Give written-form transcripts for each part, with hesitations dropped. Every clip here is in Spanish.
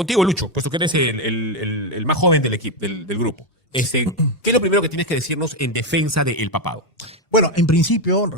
contigo, Lucho, puesto que eres el más joven del equipo, del grupo. ¿Qué es lo primero que tienes que decirnos en defensa del papado? Bueno, en principio,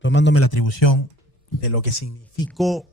tomándome la atribución de lo que significó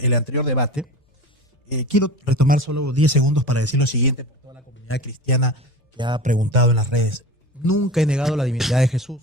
el anterior debate, quiero retomar solo 10 segundos para decir lo siguiente por toda la comunidad cristiana que ha preguntado en las redes. Nunca he negado la divinidad de Jesús,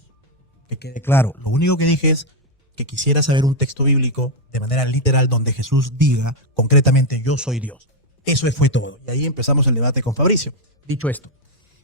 que quede claro. Lo único que dije es que quisiera saber un texto bíblico de manera literal donde Jesús diga concretamente yo soy Dios. Eso fue todo. Y ahí empezamos el debate con Fabricio. Dicho esto,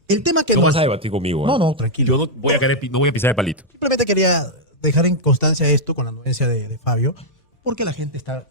el tema que No vas a debatir conmigo. No, tranquilo. Yo no voy a pisar de palito. Simplemente quería dejar en constancia esto con la anuencia de Fabio, porque la gente está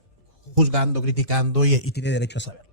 juzgando, criticando y tiene derecho a saberlo.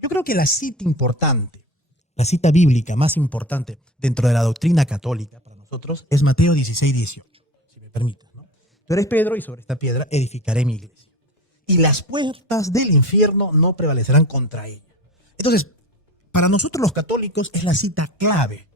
Yo creo que la cita importante, la cita bíblica más importante dentro de la doctrina católica para nosotros es Mateo 16:18, si me permites, ¿no? Tú eres Pedro y sobre esta piedra edificaré mi iglesia. Y las puertas del infierno no prevalecerán contra ella. Entonces, para nosotros los católicos es la cita clave.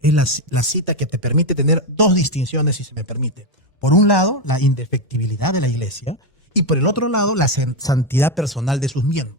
Es la cita que te permite tener dos distinciones, si se me permite. Por un lado, la indefectibilidad de la iglesia y por el otro lado, la santidad personal de sus miembros.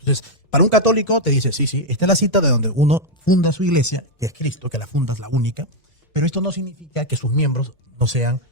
Entonces, para un católico te dice, sí, esta es la cita de donde uno funda su iglesia, que es Cristo, que la funda es la única, pero esto no significa que sus miembros no sean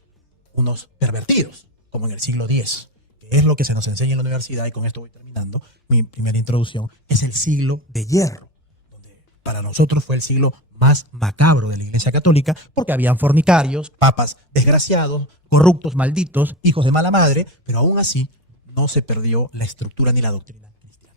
unos pervertidos, como en el siglo X, que es lo que se nos enseña en la universidad, y con esto voy terminando mi primera introducción, es el siglo de hierro, donde para nosotros fue el siglo más macabro de la Iglesia Católica, porque habían fornicarios, papas desgraciados, corruptos, malditos, hijos de mala madre, pero aún así no se perdió la estructura ni la doctrina cristiana.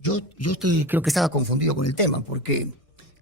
Yo creo que estaba confundido con el tema, porque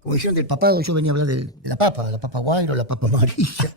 como dijeron del papado, yo venía a hablar de la papa guairo, la papa amarilla,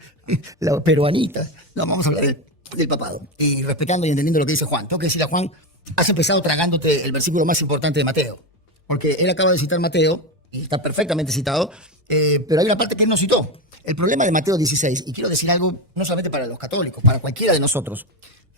la peruanita. No, vamos a hablar del papado. Y respetando y entendiendo lo que dice Juan. Tengo que decirle a Juan, has empezado tragándote el versículo más importante de Mateo. Porque él acaba de citar Mateo, y está perfectamente citado, pero hay una parte que él no citó. El problema de Mateo 16, y quiero decir algo no solamente para los católicos, para cualquiera de nosotros,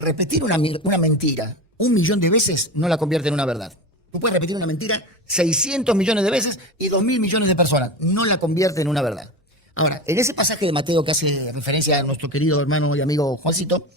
repetir una mentira 1.000.000 de veces no la convierte en una verdad. Tú puedes repetir una mentira 600 millones de veces y 2.000 millones de personas. No la convierte en una verdad. Ahora, en ese pasaje de Mateo que hace referencia a nuestro querido hermano y amigo Juancito,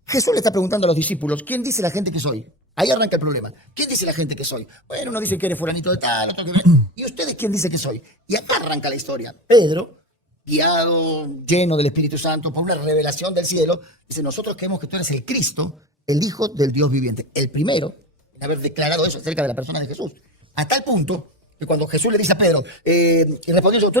Jesús le está preguntando a los discípulos, ¿quién dice la gente que soy? Ahí arranca el problema. ¿Quién dice la gente que soy? Bueno, uno dice que eres fulanito de tal, otro que... ¿Y ustedes quién dice que soy? Y acá arranca la historia. Pedro, guiado, lleno del Espíritu Santo, por una revelación del cielo, dice, nosotros creemos que tú eres el Cristo, el Hijo del Dios viviente. El primero en haber declarado eso acerca de la persona de Jesús. A tal punto que cuando Jesús le dice a Pedro, y respondió, tú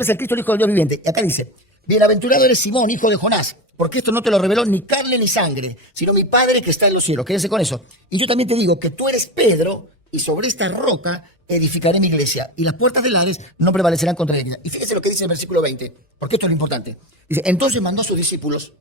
eres el Cristo, el Hijo del Dios viviente. Y acá dice, bienaventurado eres Simón, hijo de Jonás, porque esto no te lo reveló ni carne ni sangre, sino mi Padre que está en los cielos. Quédense con eso. Y yo también te digo que tú eres Pedro, y sobre esta roca edificaré mi iglesia, y las puertas del Hades no prevalecerán contra ella. Y fíjense lo que dice en el versículo 20, porque esto es lo importante. Dice, entonces mandó a sus discípulos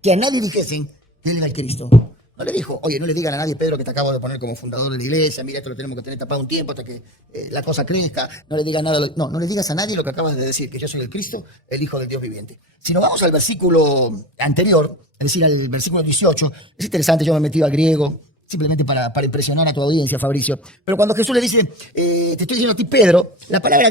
que a nadie dijesen que él era el Cristo. No le dijo, oye, no le digan a nadie, Pedro, que te acabo de poner como fundador de la iglesia, mira, esto lo tenemos que tener tapado un tiempo hasta que la cosa crezca. No le digan nada, no le digas a nadie lo que acabas de decir, que yo soy el Cristo, el Hijo del Dios viviente. Si nos vamos al versículo anterior, es decir, al versículo 18, es interesante, yo me he metido al griego, simplemente para impresionar a tu audiencia, Fabricio. Pero cuando Jesús le dice, te estoy diciendo a ti, Pedro, la palabra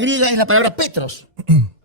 griega es la palabra Petros.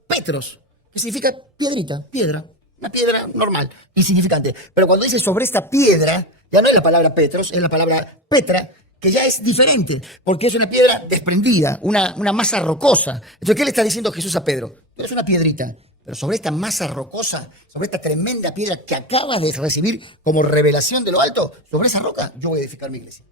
Petros, que significa piedrita, piedra. Una piedra normal, insignificante. Pero cuando dice sobre esta piedra, ya no es la palabra Petros, es la palabra Petra, que ya es diferente, porque es una piedra desprendida, una masa rocosa. Entonces, ¿qué le está diciendo Jesús a Pedro? Es una piedrita, pero sobre esta masa rocosa, sobre esta tremenda piedra que acabas de recibir como revelación de lo alto, sobre esa roca yo voy a edificar mi iglesia.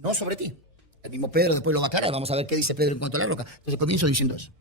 No sobre ti. El mismo Pedro después lo va a aclarar. Vamos a ver qué dice Pedro en cuanto a la roca. Entonces comienzo diciendo eso.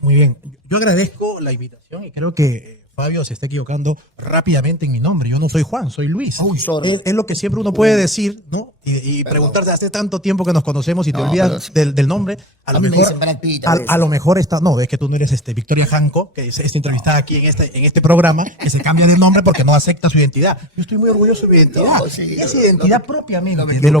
Muy bien. Yo agradezco la invitación y creo que Fabio se está equivocando rápidamente en mi nombre. Yo no soy Juan, soy Luis. Uy, es lo que siempre uno puede decir, ¿no? Y preguntarse, hace tanto tiempo que nos conocemos y te olvidas del nombre. A lo mejor está... No, es que tú no eres Victoria Janco, que es entrevistada aquí en este programa, que se cambia de nombre porque no acepta su identidad. Yo estoy muy orgulloso de mi identidad. Esa identidad propiamente de lo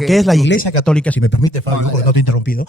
que es la Iglesia Católica, si me permite, Fabio, porque no te he interrumpido.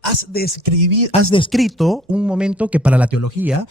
Has descrito un momento que para la teología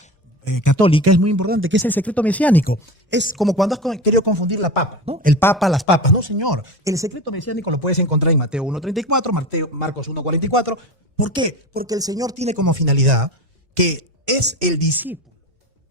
católica es muy importante, que es el secreto mesiánico. Es como cuando has querido confundir la papa, ¿no? El papa, las papas. No, señor. El secreto mesiánico lo puedes encontrar en Mateo 1.34, Marcos 1.44. ¿Por qué? Porque el Señor tiene como finalidad que es el discípulo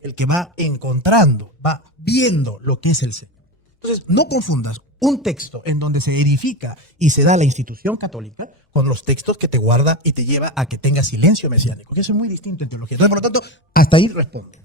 el que va encontrando, va viendo lo que es el Señor. Entonces, no confundas un texto en donde se edifica y se da la institución católica con los textos que te guarda y te lleva a que tengas silencio mesiánico, que eso es muy distinto en teología. Entonces, por lo tanto, hasta ahí responde.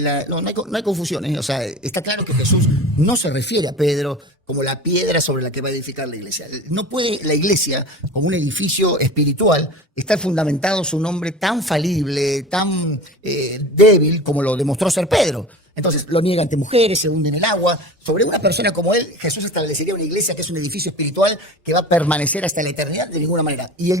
No hay confusión, ¿eh? O sea, está claro que Jesús no se refiere a Pedro como la piedra sobre la que va a edificar la iglesia. No puede la iglesia, como un edificio espiritual, estar fundamentado su nombre tan falible, tan débil como lo demostró ser Pedro. Entonces lo niega ante mujeres, se hunde en el agua. Sobre una persona como él, Jesús establecería una iglesia que es un edificio espiritual que va a permanecer hasta la eternidad de ninguna manera. Y el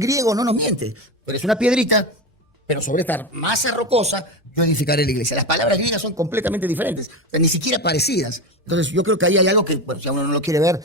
griego no nos miente. Tú eres una piedrita, pero sobre esta masa rocosa yo edificaré la iglesia. Las palabras griegas son completamente diferentes, o sea, ni siquiera parecidas. Entonces yo creo que ahí hay algo que, bueno, si uno no lo quiere ver,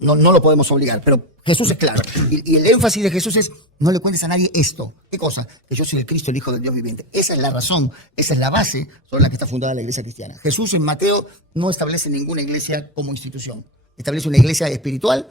no lo podemos obligar. Pero Jesús es claro. Y el énfasis de Jesús es, no le cuentes a nadie esto. ¿Qué cosa? Que yo soy el Cristo, el Hijo del Dios viviente. Esa es la razón, esa es la base sobre la que está fundada la iglesia cristiana. Jesús en Mateo no establece ninguna iglesia como institución. Establece una iglesia espiritual,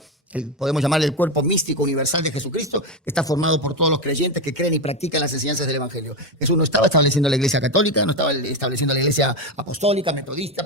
podemos llamarle el cuerpo místico universal de Jesucristo, que está formado por todos los creyentes que creen y practican las enseñanzas del Evangelio. Jesús no estaba estableciendo la iglesia católica, no estaba estableciendo la iglesia apostólica, metodista,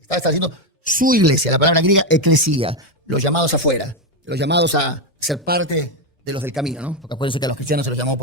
estaba estableciendo su iglesia, la palabra griega eclesía, los llamados afuera, los llamados a ser parte de los del camino, ¿no? Porque acuérdense que a los cristianos se los llamaba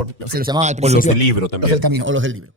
al principio. O los del libro también. Los del camino, o los del libro.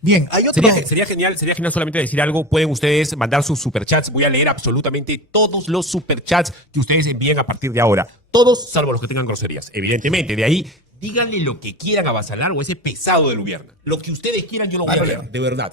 Bien, hay otro... Sería genial solamente decir algo. Pueden ustedes mandar sus superchats. Voy a leer absolutamente todos los superchats que ustedes envíen a partir de ahora. Todos, salvo los que tengan groserías, evidentemente. De ahí, díganle lo que quieran a Basalar o ese pesado de Lubierna. Lo que ustedes quieran, yo lo voy a leer, de verdad.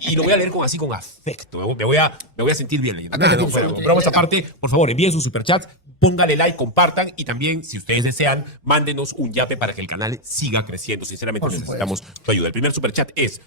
Y lo voy a leer con afecto. Me voy a sentir bien leyendo. Pero esa parte, por favor, envíen sus superchats, pónganle like, compartan y también, si ustedes desean, mándenos un yape para que el canal siga creciendo. Sinceramente, necesitamos tu ayuda. El primer superchat es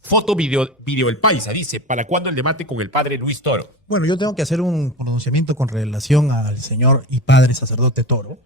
Foto Video El Paisa. Dice, ¿para cuándo el debate con el padre Luis Toro? Bueno, yo tengo que hacer un pronunciamiento con relación al señor y padre sacerdote Toro.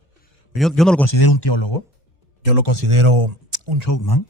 Yo no lo considero un teólogo, yo lo considero un showman.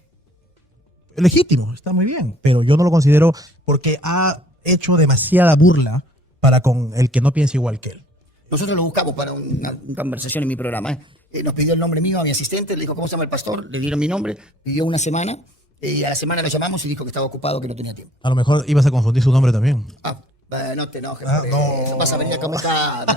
Legítimo, está muy bien, pero yo no lo considero porque ha hecho demasiada burla para con el que no piensa igual que él. Nosotros lo buscamos para una conversación en mi programa. Nos pidió el nombre mío a mi asistente, le dijo, ¿cómo se llama el pastor? Le dieron mi nombre, pidió una semana, y a la semana lo llamamos y dijo que estaba ocupado, que no tenía tiempo. A lo mejor ibas a confundir su nombre también. No te enojes. No. Vas a venir a comer carne.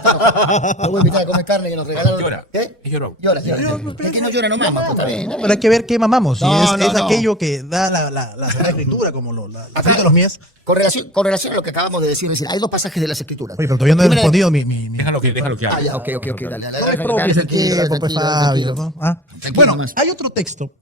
Te voy a invitar a comer carne que nos regalaron. Llora. ¿Qué? Lloró. Llora. Es que no llora, no mama. Pues, está bien. No, pero hay que ver qué mamamos. Si No, es no. aquello que da la Sagrada Escritura, como la fruta de los mies. Con relación a lo que acabamos de decir, hay dos pasajes de las Escrituras. Oye, pero todavía no he Primera- respondido mi... Déjalo que hable. Ya, ok, dale. No es propio ese tiempo, pues, Fabio, ¿no? Tranquilo Bueno, nomás. hay otro texto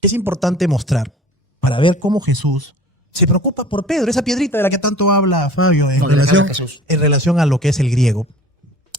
que es importante mostrar para ver cómo Jesús se preocupa por Pedro, esa piedrita de la que tanto habla Fabio en relación a lo que es el griego.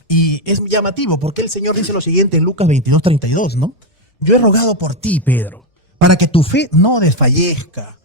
Y es llamativo porque el Señor dice lo siguiente en Lucas 22:32, ¿no? Yo he rogado por ti, Pedro, para que tu fe no desfallezca.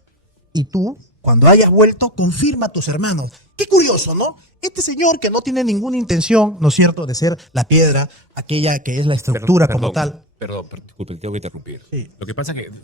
Y tú, cuando hayas vuelto, confirma a tus hermanos. Qué curioso, ¿no? Este señor que no tiene ninguna intención, ¿no es cierto?, de ser la piedra, aquella que es la estructura como tal. Perdón, disculpe, tengo que interrumpir. Sí. Lo que pasa es que esto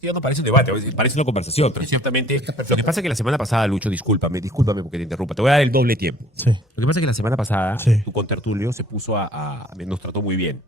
ya no parece un debate, parece una conversación, pero ciertamente lo que pasa es que la semana pasada, Lucho, discúlpame porque te interrumpa, te voy a dar el doble tiempo. Sí. Lo que pasa es que la semana pasada, Sí. tu contertulio se puso nos trató muy bien,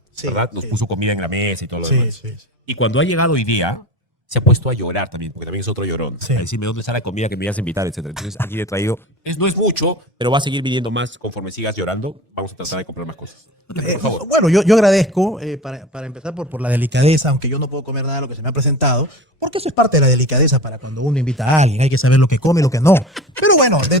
Sí, ¿verdad? Nos sí. puso comida en la mesa y todo lo Sí, demás. sí, sí. Y cuando ha llegado hoy día, se ha puesto a llorar también, porque también es otro llorón. Sí. A decirme dónde está la comida que me ibas a invitar, etc. Entonces aquí le he traído, no es mucho, pero va a seguir viniendo más conforme sigas llorando. Vamos a tratar de comprar más cosas. Por favor. Bueno, yo agradezco, para empezar por la delicadeza, aunque yo no puedo comer nada de lo que se me ha presentado, porque eso es parte de la delicadeza para cuando uno invita a alguien, hay que saber lo que come y lo que no. Pero bueno, de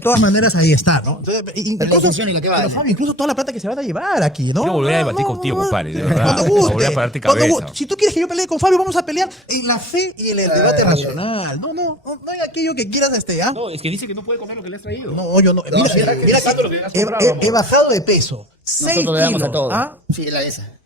todas maneras ahí está, ¿no? Entonces, la intención es la que vale. pero, Fabio, incluso toda la plata que se van a llevar aquí, ¿no? Quiero volver a No, debatir no, contigo, no. compadre, de verdad. Cuando guste. Volver a pararte Cuando cabeza. guste. Si tú quieres que yo pelee con Fabio, vamos a pelear en la fe y en el debate racional. No hay aquello que quieras No, es que dice que no puede comer lo que le has traído. No, yo no. Mira, será que mira pensando lo que has que comprado, he bajado de peso. 6 Nosotros le damos kilos. a todo. ¿Ah? Sí, la esa.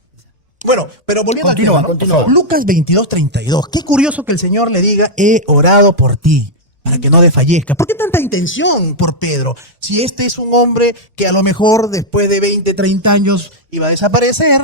Bueno, pero volviendo Continúa, al tema, ¿no? continúa. Lucas 22:32. Qué curioso que el Señor le diga, he orado por ti, para que no desfallezca. ¿Por qué tanta intención por Pedro? Si este es un hombre que a lo mejor después de 20, 30 años iba a desaparecer,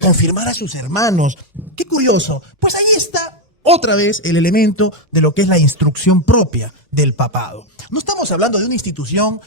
confirmar a sus hermanos. Qué curioso. Pues ahí está otra vez el elemento de lo que es la instrucción propia del papado. No estamos hablando de una institución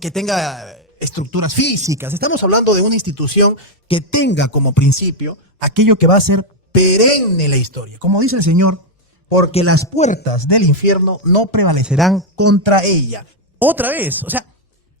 que tenga estructuras físicas, estamos hablando de una institución que tenga como principio aquello que va a ser perenne en la historia. Como dice el Señor, porque las puertas del infierno no prevalecerán contra ella. Otra vez, o sea,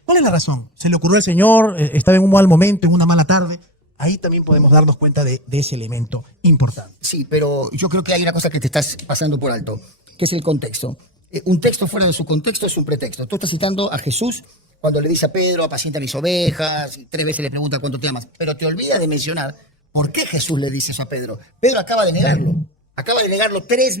¿Cuál es la razón? ¿Se le ocurrió al Señor? ¿Estaba en un mal momento, en una mala tarde? Ahí también podemos darnos cuenta de ese elemento importante. Sí, pero yo creo que hay una cosa que te estás pasando por alto, que es el contexto. Un texto fuera de su contexto es un pretexto. Tú estás citando a Jesús cuando le dice a Pedro, apacienta mis ovejas, y 3 veces le pregunta cuánto te amas. Pero te olvidas de mencionar por qué Jesús le dice eso a Pedro. Pedro acaba de negarlo. Acaba de negarlo 3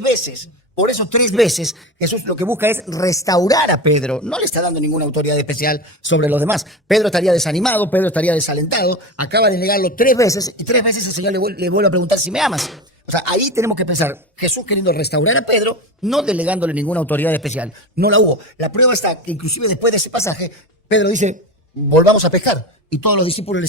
veces. Por eso 3 veces Jesús lo que busca es restaurar a Pedro. No le está dando ninguna autoridad especial sobre los demás. Pedro estaría desanimado, Pedro estaría desalentado. Acaba de negarlo 3 veces y 3 veces el Señor le vuelve a preguntar si me amas. O sea, ahí tenemos que pensar, Jesús queriendo restaurar a Pedro, no delegándole ninguna autoridad especial. No la hubo. La prueba está que inclusive después de ese pasaje, Pedro dice, volvamos a pescar. Y todos los discípulos le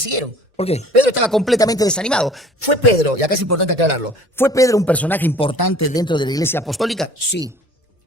siguieron. ¿Por qué? Pedro estaba completamente desanimado. ¿Fue Pedro, y acá es importante aclararlo, ¿fue Pedro un personaje importante dentro de la iglesia apostólica? Sí.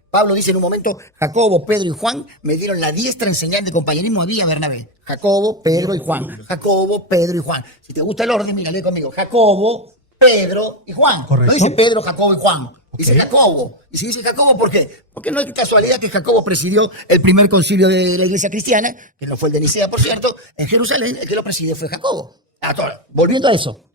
Pablo dice en un momento, Jacobo, Pedro y Juan me dieron la diestra en señal de compañerismo a Vía Bernabé. Jacobo, Pedro y Juan. Jacobo, Pedro y Juan. Si te gusta el orden, mira, lee conmigo. Jacobo, Pedro y Juan. Correcto. No dice Pedro, Jacobo y Juan. Dice Ok. Jacobo. Y si dice Jacobo, ¿por qué? Porque no es casualidad que Jacobo presidió el primer concilio de la iglesia cristiana, que no fue el de Nicea, por cierto, en Jerusalén, el que lo presidió fue Jacobo. Ahora, volviendo a eso,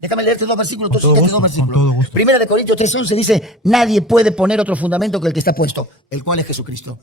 déjame leerte 2 versículos, tú Con todo citaste 2 gusto, con versículos. todo gusto. Primera de Corintios 3:11 dice, nadie puede poner otro fundamento que el que está puesto, el cual es Jesucristo.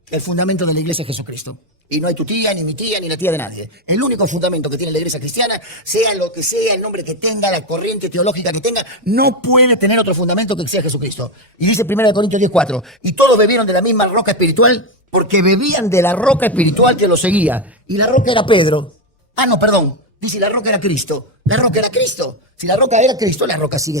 El fundamento de la iglesia es Jesucristo. Y no hay tu tía, ni mi tía, ni la tía de nadie. El único fundamento que tiene la iglesia cristiana, sea lo que sea, el nombre que tenga, la corriente teológica que tenga, no puede tener otro fundamento que sea Jesucristo. Y dice 1 Corintios 10:4, y todos bebieron de la misma roca espiritual porque bebían de la roca espiritual que los seguía. Y la roca era Pedro. Ah, no, perdón. Dice, la roca era Cristo. La roca era Cristo. Si la roca era Cristo, la roca sigue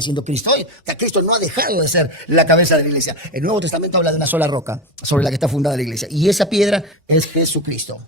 siendo Cristo hoy. O sea, Cristo no ha dejado de ser la cabeza de la iglesia. El Nuevo Testamento habla de una sola roca sobre la que está fundada la iglesia. Y esa piedra es Jesucristo.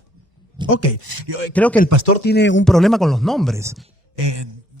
Ok, yo creo que el pastor tiene un problema con los nombres.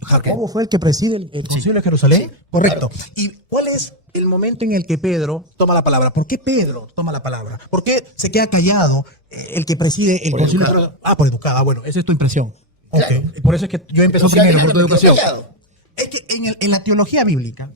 Jacobo fue el que preside el concilio de Jerusalén. Sí, Correcto. claro. ¿Y cuál es el momento en el que Pedro toma la palabra? ¿Por qué Pedro toma la palabra? ¿Por qué se queda callado el que preside el Por concilio de educado. Jerusalén? Ah, por educado. Ah, bueno, esa es tu impresión. Ok, Claro. por eso es que yo empecé O sea, primero, por tu me quedé educación. callado. Es que en la teología bíblica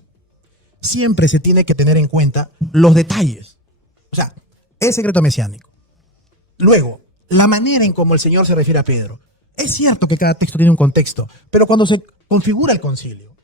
siempre se tiene que tener en cuenta los detalles. O sea, es secreto mesiánico. Luego, la manera en cómo el Señor se refiere a Pedro. Es cierto que cada texto tiene un contexto, pero cuando se configura el concilio,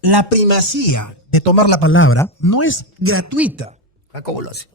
la primacía de tomar la palabra no es gratuita. Jacobo lo hace.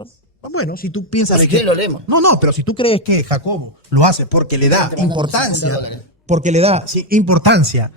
Bueno, si tú piensas No, si que... quieres lo leemos. No, pero si tú crees que Jacobo lo hace porque le da Te mandan importancia, $60. porque le da importancia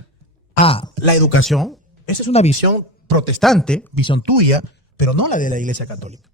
a la educación, esa es una visión protestante, visión tuya, pero no la de la Iglesia Católica.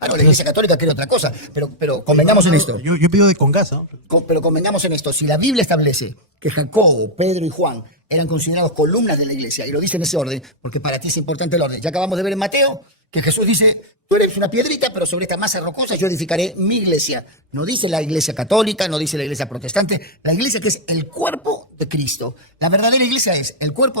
Ah, no, la iglesia católica quiere otra cosa. Pero convengamos en esto. Yo pido de Congasa. Pero convengamos en esto, si la Biblia establece que Jacobo, Pedro y Juan eran considerados columnas de la iglesia, y lo dice en ese orden, porque para ti es importante el orden. Ya acabamos de ver en Mateo que Jesús dice, tú eres una piedrita, pero sobre esta masa rocosa yo edificaré mi iglesia. No dice la iglesia católica, no dice la iglesia protestante, la iglesia que es el cuerpo de Cristo. La verdadera iglesia es el cuerpo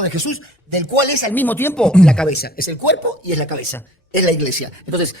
de Jesús, del cual es al mismo tiempo la cabeza. Es el cuerpo y es la cabeza. Es la iglesia. Entonces,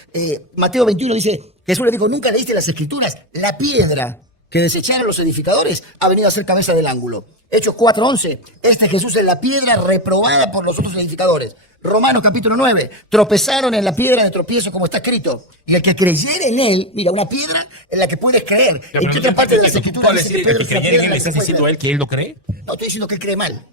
Mateo 21 dice, Jesús le dijo, ¿nunca leíste las escrituras? La piedra que desecharon los edificadores ha venido a ser cabeza del ángulo. Hechos 4:11, este Jesús es la piedra reprobada por los otros edificadores. Romanos capítulo 9, tropezaron en la piedra de tropiezo como está escrito. Y el que creyera en él, mira, una piedra en la que puedes creer. ¿En qué otra parte de las escrituras dice que Pedro es una piedra en ¿Le la que estás puedes diciendo a creer? él que él no cree? No, estoy diciendo que él cree mal.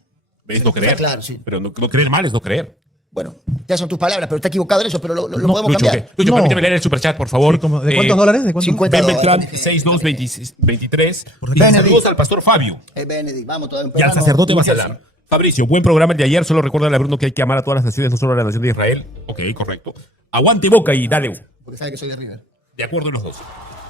Es no creer. Claro, sí. Pero no creer mal es no creer. Bueno, ya son tus palabras, pero está equivocado en eso, pero lo podemos Lucho, cambiar. Lucho, No. permíteme leer el superchat, por favor. Sí, ¿de cuántos dólares? ¿De cuántos? 50 Ben dólares. Beltrán 6223. Benedict. Saludos al pastor Fabio Benedict, vamos todavía. y al sacerdote Basalar. Fabricio, buen programa el de ayer. Solo recuerda a Bruno que hay que amar a todas las naciones, no solo a la nación de Israel. Ok, correcto. Aguante Boca y dale. Porque sabe que soy de River. De acuerdo en los dos.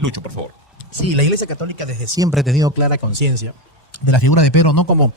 Lucho, por favor. Sí, la Iglesia Católica desde siempre ha tenido clara conciencia de la figura de Pedro, no como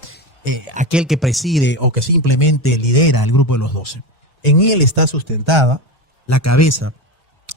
aquel que preside o que simplemente lidera al grupo de los 12. En él está sustentada la cabeza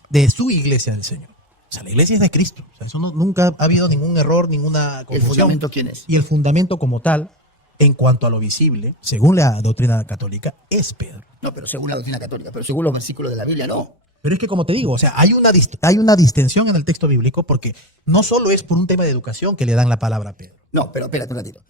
de su iglesia del Señor. O sea, la iglesia es de Cristo. O sea, eso nunca ha habido ningún error, ninguna ¿El confusión. fundamento quién es? Y el fundamento como tal, en cuanto a lo visible, según la doctrina católica, es Pedro. No, pero según la doctrina católica, pero según los versículos de la Biblia, no. Pero es que, como te digo, o sea, hay una distensión en el texto bíblico porque no solo es por un tema de educación que le dan la palabra a Pedro. No, pero espérate un ratito.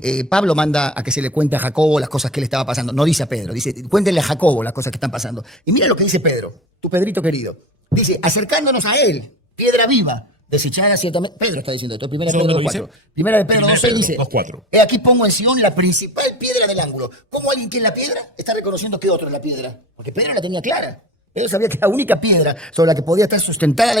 Pablo manda a que se le cuente a Jacobo las cosas que le estaba pasando. No dice a Pedro, dice, cuéntenle a Jacobo las cosas que están pasando. Y mira lo que dice Pedro, tu Pedrito querido. Dice, acercándonos a él, piedra viva, desechada ciertamente. Pedro está diciendo esto, primera de ¿Eso Pedro dónde lo 2:4. Primera de Pedro Primera de 2:6 Pedro dice: 2:4. He aquí pongo en Sion la principal piedra del ángulo. ¿Cómo alguien que en la piedra está reconociendo que otro es la piedra? Porque Pedro la tenía clara. Pedro sabía que la única piedra sobre la que podía estar sustentada la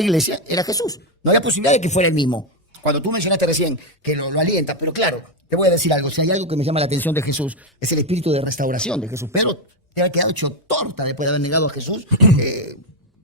iglesia era Jesús. No había posibilidad de que fuera el mismo. Cuando tú mencionaste recién que lo alientas, pero claro, te voy a decir algo. Si hay algo que me llama la atención de Jesús, es el espíritu de restauración de Jesús. Pedro te había quedado hecho torta después de haber negado a Jesús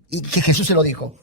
y que Jesús se lo dijo.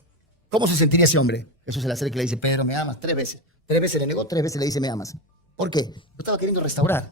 ¿Cómo se sentiría ese hombre? Jesús se le acerca y le dice: Pedro, me amas 3 veces. 3 veces le negó, 3 veces le dice: me amas. ¿Por qué? Lo estaba queriendo restaurar.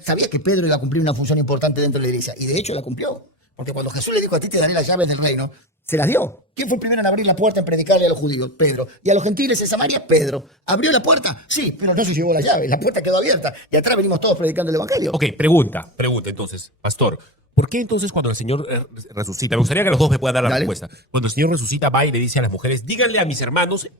Sabía que Pedro iba a cumplir una función importante dentro de la iglesia. Y de hecho la cumplió. Porque cuando Jesús le dijo: a ti te daré las llaves del reino, se las dio. ¿Quién fue el primero en abrir la puerta en predicarle a los judíos? Pedro. ¿Y a los gentiles en Samaria? Pedro. ¿Abrió la puerta? Sí, pero no se llevó las llaves. La puerta quedó abierta. Y atrás venimos todos predicando el evangelio. Ok, pregunta entonces, pastor. ¿Por qué entonces cuando el Señor resucita? Me gustaría que los dos me puedan dar la Dale. respuesta. Cuando el Señor resucita, va y le dice a las mujeres: díganle a mis hermanos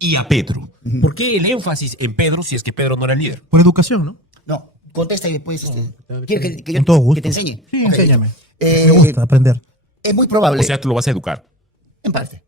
y a Pedro. ¿Por qué el énfasis en Pedro si es que Pedro no era el líder? Por educación, ¿no? No, contesta y después. ¿Quieres que yo Con todo gusto. que te enseñe? Sí, Ok, enséñame. listo. Me gusta aprender. Es muy probable. O sea, tú lo vas a educar. En parte.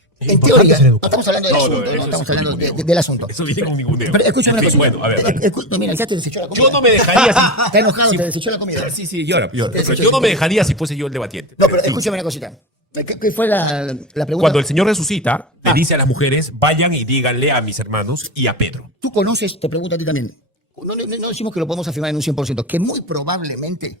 Es En importante teoría, ser no educado. estamos hablando del No, asunto, eso no sí estamos con hablando ningún del asunto. Eso viene con ningún dedo. Pero escúchame En una fin, cosa. bueno, a ver. Mira, ya te desechó la comida. Yo no me dejaría si... Está enojado, si- te desechó la comida. Sí, sí, llora. Eso Yo no me dejaría si fuese yo el debatiente. No, pero escúchame una cosita. ¿Qué fue la pregunta? Cuando el Señor resucita, le dice a las mujeres: vayan y díganle a mis hermanos y a Pedro. Tú conoces, te pregunto a ti también. No decimos que lo podemos afirmar en un 100%, que muy probablemente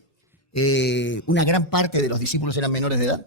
una gran parte de los discípulos eran menores de edad.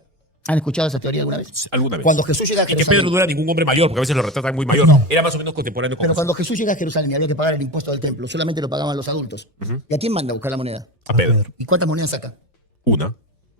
¿Han escuchado esa teoría alguna vez? Alguna vez. Cuando Jesús llega a Y que Jerusalén. Pedro no era ningún hombre mayor, porque a veces lo retratan muy mayor. Era más o menos contemporáneo con Pero Jesús. cuando Jesús llega a Jerusalén y había que pagar el impuesto del templo, solamente lo pagaban los adultos. ¿Y a quién manda a buscar la moneda? A Pedro. ¿Y cuántas monedas saca? Una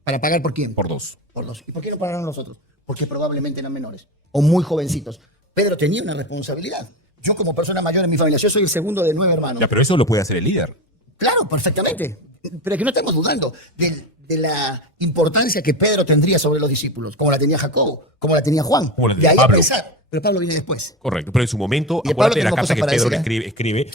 ¿Para pagar por quién? por 2. Por 2. ¿Y por qué no pagaron los otros? Porque probablemente eran menores o muy jovencitos. Pedro tenía una responsabilidad. Yo como persona mayor en mi familia, yo soy el segundo de 9 hermanos. Ya, pero eso lo puede hacer el líder. Claro, perfectamente. Pero es que no estamos dudando de la importancia que Pedro tendría sobre los discípulos, como la tenía Jacobo, como la tenía Juan. Como la De tenía ahí Pablo. a pensar. Pero Pablo viene después. Correcto, pero en su momento, Y de acuérdate de Pablo la tengo carta que cosas para Pedro decir, escribe,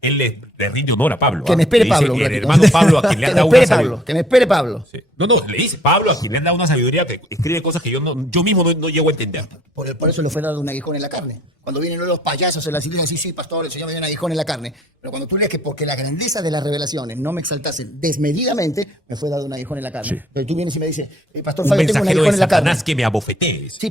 él le rinde honor a Pablo. Que ¿ah? me espere Le dice, Pablo un el ratito. hermano Pablo, a quien le Que han me dado una espere sabiduría. Pablo, que me espere Pablo. Sí. No, le dice Pablo, a quien le han dado una sabiduría que escribe cosas que yo mismo no llego a entender. Por eso le fue dado un aguijón en la carne. Cuando vienen los payasos en las iglesias, sí, pastor, el Señor me dio un aguijón en la carne. Pero cuando tú lees que porque la grandeza de las revelaciones no me exaltasen desmedidamente, me fue dado un aguijón en la carne. Sí. Entonces tú vienes y me dices: pastor Un Fabio, tengo un mensajero aguijón de en la carne. Satanás que me abofetees. Sí,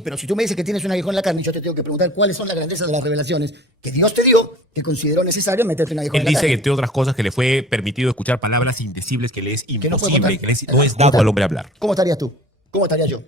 pero si tú me dices que tienes un aguijón en la carne, yo te tengo que preguntar cuáles son las grandezas de las revelaciones que Dios te dio, que consideró necesario meterte un aguijón Él en la dice, carne. entre otras cosas, que le fue permitido escuchar palabras indecibles que le es Que no puede imposible, contar. que no es dado al hombre hablar. ¿Cómo estarías tú? ¿Cómo estaría yo?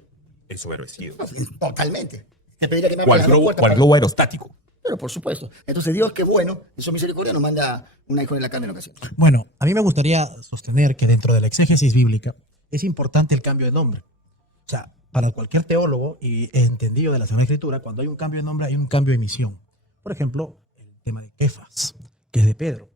Ensoberbecido. Totalmente. Te pediría que me abras Cual las dos globo, puertas cual para- globo aerostático. Pero por supuesto. Entonces Dios, que bueno, en su misericordia nos manda un aguijón en la carne en ocasiones. Bueno, a mí me gustaría sostener que dentro de la exégesis bíblica es importante el cambio de nombre. O sea, para cualquier teólogo y entendido de la Sagrada Escritura, cuando hay un cambio de nombre hay un cambio de misión. Por ejemplo, el tema de Kefas, que es de Pedro.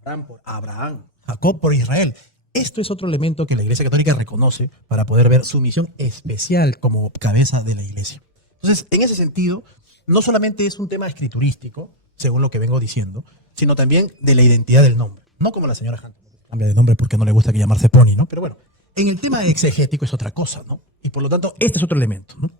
Abraham por Abraham, Jacob por Israel. Esto es otro elemento que la Iglesia Católica reconoce para poder ver su misión especial como cabeza de la Iglesia. Entonces, en ese sentido, no solamente es un tema escriturístico, según lo que vengo diciendo, sino también de la identidad del nombre. No como la señora Hunt, que cambia de nombre porque no le gusta que llamarse Pony, ¿no? Pero bueno, en el tema exegético es otra cosa, ¿no? Y por lo tanto, este es otro elemento, ¿no?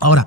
Ahora,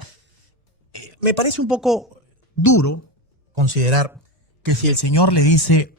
me parece un poco duro considerar que si el Señor le dice,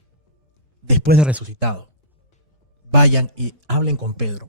después de resucitado, vayan y hablen con Pedro,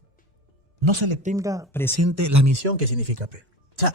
no se le tenga presente la misión que significa Pedro. O sea,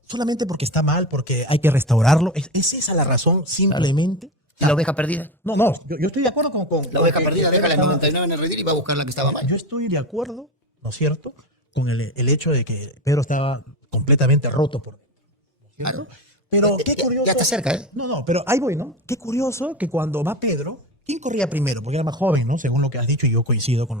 solamente porque está mal, porque hay que restaurarlo, ¿es esa la razón simplemente? ¿Y la oveja perdida? No, yo estoy de acuerdo con La oveja que perdida, Pedro déjala en estaba- 99 en el redil y va a buscar la que estaba mal. Yo estoy de acuerdo, ¿no es cierto?, con el hecho de que Pedro estaba completamente roto por dentro, ¿no es cierto? Claro. Pero Ya- qué ya- curioso. ya está cerca, ¿eh? No, pero ahí voy, ¿no? Qué curioso que cuando va Pedro, ¿quién corría primero? Porque era más joven, ¿no? Según lo que has dicho, y yo coincido con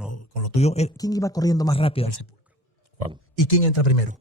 lo tuyo. ¿Quién iba corriendo más rápido al sepulcro? Juan. ¿Y quién entra primero?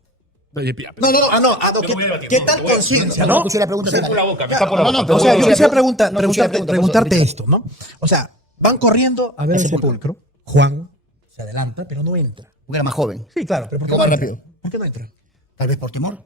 No, No, Yo no voy a debatir, ¿qué no, tal te voy a- conciencia, No no? escuché la pregunta. Me está por la boca, me está por la No, boca. no, pero O sea, yo no, quisiera no, no escuché la pregunta, preguntarte por esto, ¿no? O sea, van corriendo a ver el sepulcro. Juan se adelanta, pero no entra. Porque era más joven. Sí, claro, pero ¿por qué Llegó no más entra? rápido. ¿Por qué no entra? Tal vez por temor.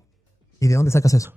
¿Y de dónde sacas eso?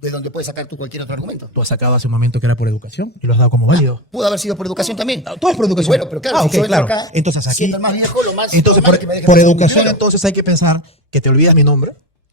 De donde puedes sacar tú cualquier otro argumento. Tú has sacado hace un momento que era por educación y lo has dado como válido. Pudo haber sido por educación también. Todo es por educación. Bueno, pero claro, Ah, si ok, yo entro claro. acá, Entonces aquí. siendo el más viejo, lo más Entonces, normal es que me dejen por pasar educación, primero. entonces hay que pensar que te olvidas mi nombre.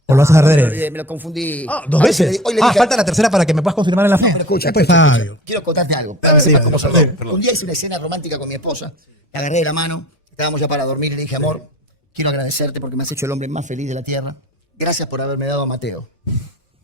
¿O lo haces a adrede? Me lo confundí. ¿Dos A ver si veces? hoy le dije- Falta la tercera para que me puedas confirmar en la fe. No, pero escucha, Pues, escucha, Fabio. escucha. Quiero contarte algo. Sí, Para que sepas cómo soy. perdón. Un día hice una escena romántica con mi esposa. Le agarré de la mano. Estábamos ya para dormir y le dije, amor, quiero agradecerte porque me has hecho el hombre más feliz de la tierra. Gracias por haberme dado a Mateo.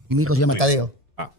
Y mi hijo se llama Tadeo. Ah.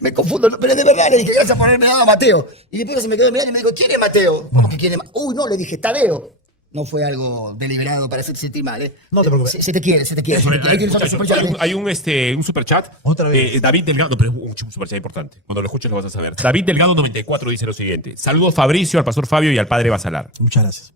Me confundo, pero de verdad le dije, gracias por haberme dado a Mateo. Y después se me quedó mirando y me dijo, ¿quién es Mateo? ¿Cómo que quién es Uy, no, le dije, Tadeo. No fue algo deliberado para hacerte sentir mal, ¿eh? No te preocupes. Se te quiere, se te quiere. Sobre- Ahí tienes otro muchachos, superchat, ¿eh? hay un superchat. Otra vez. David Delgado, pero es un superchat importante. Cuando lo escuches lo vas a saber. David Delgado 94 dice lo siguiente. Saludos a Fabricio, al pastor Fabio y al padre Basalar. Muchas gracias.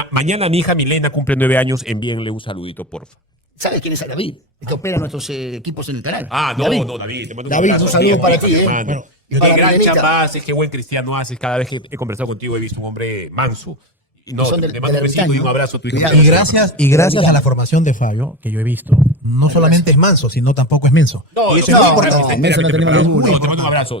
Mañana mi hija Milena cumple 9 años. Envíenle un saludito, porfa. ¿Sabes quién es David? El que opera nuestros equipos en el canal. Ah, no, David. no, David. Te mando David, abrazo, un saludo tío, para hijo, ti, ¿eh? hermano. Bueno, y Qué para gran Milenita. chamba haces, qué buen cristiano haces. Cada vez que he conversado contigo he visto un hombre manso. Y no, Son te del- mando un del besito y un ermitaño. abrazo a tu hija. Cuidado. Y gracias a la formación de Fabio, que yo he visto, no solamente es manso, sino tampoco es menso. No, y eso no, es muy no, importante. no, eso no tenemos No, ninguna. te mando un abrazo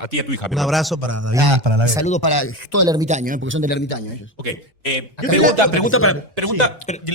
a ti y a tu hija. mi Un hermano. abrazo para David y para la Saludos para todo el ermitaño, porque son del ermitaño ellos. Ok. Le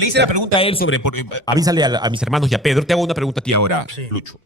hice la pregunta a él sobre. Avísale a mis hermanos y a Pedro. Te hago una pregunta a ti ahora, Lucho.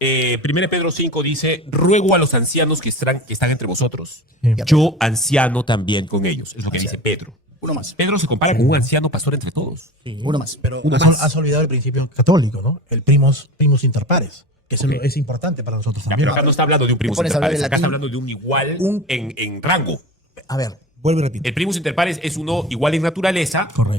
1 Pedro 5 dice: ruego a los ancianos que están entre vosotros. Sí. Yo, anciano, también con ellos. Es lo que dice Pedro. Uno más. Pedro se compara con un anciano pastor entre todos. Uno más. Pero Uno has, más. has olvidado el principio católico, ¿no? El primus inter pares, que eso es importante para nosotros Ya, también. pero acá no está hablando de un primus pones a hablar inter pares. en Acá está latín. hablando de un igual en rango. A ver, vuelvo y repito. El primus inter pares es uno igual en naturaleza, Correcto.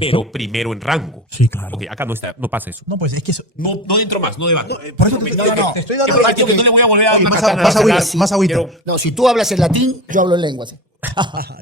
pero primero en rango. Sí, claro. Ok, acá no pasa eso. No, pues es que eso... No entro más, no debato. Por eso te estoy dando... No le voy a volver a dar una Más katana más a agüita, Salas. más agüita. Quiero- No, si tú hablas en latín, yo hablo en lenguas.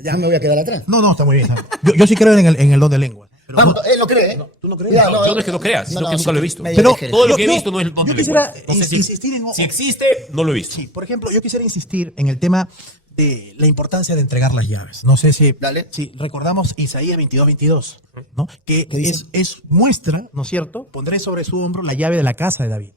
Ya me voy a quedar atrás. No, está muy bien. Yo sí creo en el don de lengua. Pero Vamos, él lo cree, ¿eh? ¿tú no crees? Cuidado, Yo no es que no creas, sino que nunca lo he visto. medio Pero- deje. Todo lo que he Yo- visto no es el don yo de quisiera lenguas. No sé insistir en- si existe, no lo he visto. Sí, por ejemplo, yo quisiera insistir en el tema de la importancia de entregar las llaves. No sé si, Dale. si recordamos Isaías 22, ¿no? Que ¿Qué dice? es muestra, ¿no es cierto? Pondré sobre su hombro la llave de la casa de David.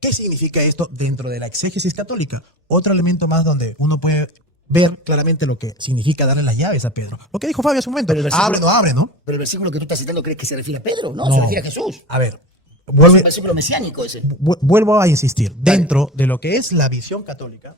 ¿Qué significa esto dentro de la exégesis católica? Otro elemento más donde uno puede ver claramente lo que significa darle las llaves a Pedro. Lo que dijo Fabio hace un momento. Pero el versículo- Abre, no abre, ¿no? Pero el versículo que tú estás citando, ¿crees que se refiere a Pedro? No, se refiere a Jesús. A ver, Es vuelve, un versículo mesiánico ese. vuelvo a insistir. Dentro de lo que es la visión católica,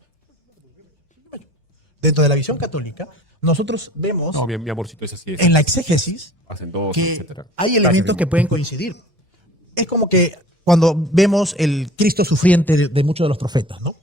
dentro de la visión católica, nosotros vemos No, mi amorcito es así. en la exégesis Hacen dos, que etcétera. hay elementos que pueden coincidir. Es como que cuando vemos el Cristo sufriente de muchos de los profetas, ¿no?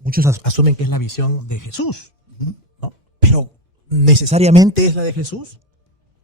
Muchos asumen que es la visión de Jesús, ¿no? Pero ¿necesariamente es la de Jesús?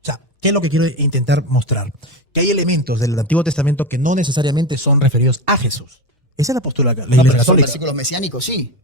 O sea, ¿qué es lo que quiero intentar mostrar? Que hay elementos del Antiguo Testamento que no necesariamente son referidos a Jesús. Esa es la postura de la No, Iglesia pero son Católica. versículos mesiánicos, sí.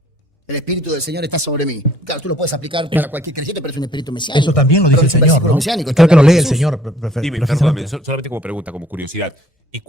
El Espíritu del Señor está sobre mí. Claro, tú lo puedes aplicar para cualquier creyente, pero es un espíritu mesiánico. Eso también lo dice Pero el es un Señor, versículo ¿no? mesiánico, está Creo que lo hablando lee de el Jesús. Señor. Dime, precisamente. perdóname, solamente como pregunta, como curiosidad. ¿Y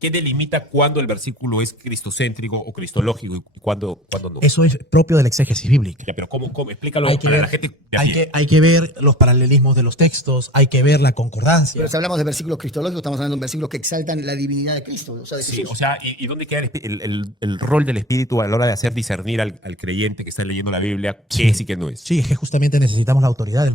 qué delimita cuándo el versículo es cristocéntrico o cristológico y cuándo no? Eso es propio de la exégesis bíblica. Ya, pero ¿cómo? Explícalo Hay que para ver- la gente de a Hay pie. hay que ver los paralelismos de los textos, hay que ver la concordancia. Pero si hablamos de versículos cristológicos, estamos hablando de versículos que exaltan la divinidad de Cristo, o sea, de Sí, Jesús. o sea, ¿y dónde queda el rol del espíritu a la hora de hacer discernir al creyente que está leyendo la Biblia qué es y qué no es? Sí, es que justamente necesitamos la autoridad del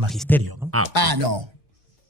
magisterio, ¿no? No.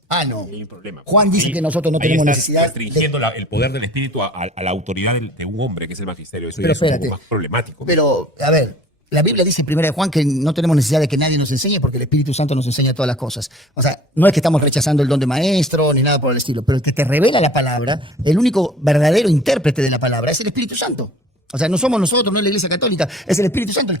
Hay un problema. Juan dice Ahí- que nosotros no ahí tenemos estás necesidad restringiendo el poder del espíritu a la autoridad de un hombre, que es el magisterio. Eso Pero ya es un espérate. poco más problemático. Pero, a ver, la Biblia dice en 1 Juan que no tenemos necesidad de que nadie nos enseñe porque el Espíritu Santo nos enseña todas las cosas. O sea, no es que estamos rechazando el don de maestro ni nada por el estilo, pero el que te revela la palabra, el único verdadero intérprete de la palabra es el Espíritu Santo. O sea, no somos nosotros, no es la Iglesia Católica, es el Espíritu Santo el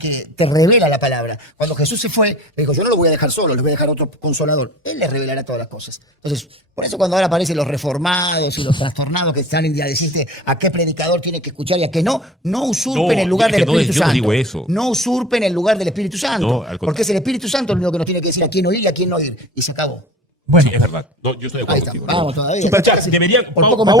que te revela la palabra. Cuando Jesús se fue, le dijo, yo no lo voy a dejar solo, les voy a dejar otro consolador. Él les revelará todas las cosas. Entonces, por eso cuando ahora aparecen los reformados y los trastornados que salen a decirte a qué predicador tiene que escuchar y a qué no, no usurpen No, el lugar es que del no, Espíritu yo no Santo. digo eso. No usurpen el lugar del Espíritu Santo. No, al contrario. Porque es el Espíritu Santo el único que nos tiene que decir a quién oír y a quién no ir. Y se acabó. Bueno, Sí, es verdad. No, yo estoy de Ahí acuerdo está. contigo. Vamos todavía. Superchat, deberían, Por poco me Paul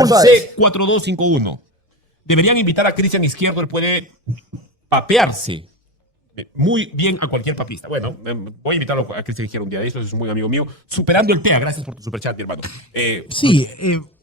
apunto a C4251. Deberían invitar a Cristian Izquierdo, él puede papearse muy bien a cualquier papista. Bueno, voy a invitarlo a Cristian Izquierdo un día de eso, es un muy amigo mío. Superando el TEA, gracias por tu superchat, mi hermano. sí,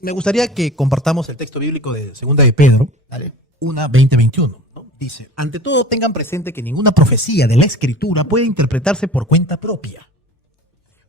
me gustaría que compartamos el texto bíblico de Segunda de Pedro, Dale. 1:20-21. ¿No? Dice, ante todo tengan presente que ninguna profecía de la Escritura puede interpretarse por cuenta propia,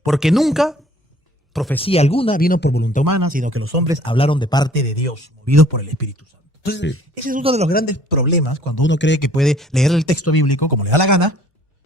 porque nunca profecía alguna vino por voluntad humana, sino que los hombres hablaron de parte de Dios, movidos por el Espíritu Santo. Entonces, ese es uno de los grandes problemas cuando uno cree que puede leer el texto bíblico como le da la gana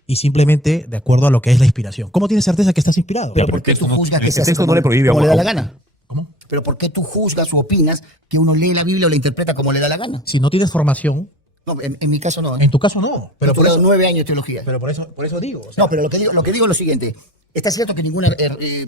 y simplemente de acuerdo a lo que es la inspiración. ¿Cómo tienes certeza que estás inspirado? Pero ¿por qué tú juzgas que se hace texto no como, le prohíbe a como le uno. da la gana? ¿Cómo? Pero ¿por qué tú juzgas o opinas que uno lee la Biblia o la interpreta como le da la gana? Si no tienes formación, No, en mi caso no. en tu caso no. Pero Pero por eso, 9 años de teología. pero por eso digo. O sea, No, pero lo que digo es lo siguiente. Está cierto que ninguna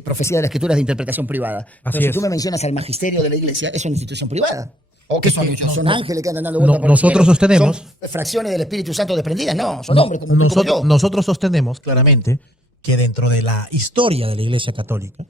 profecía de la Escritura es de interpretación privada. Así Pero si es. tú me mencionas al magisterio de la iglesia, es una institución privada. ¿O qué Es son que ellos? ¿Son no- ángeles que andan dando vueltas no, por el nosotros cielo? sostenemos- ¿Son fracciones del Espíritu Santo desprendidas? No, son no, hombres como tú y como nosotros, yo. nosotros sostenemos claramente que dentro de la historia de la Iglesia Católica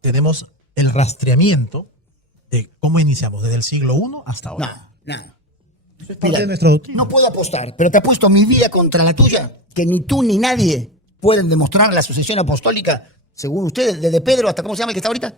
tenemos el rastreamiento de cómo iniciamos desde el siglo I hasta ahora. No, no. Eso es parte Mira, de nuestra doctrina. no puedo apostar, pero te apuesto mi vida contra la tuya, que ni tú ni nadie pueden demostrar la sucesión apostólica, según ustedes, desde Pedro hasta, ¿cómo se llama el que está ahorita?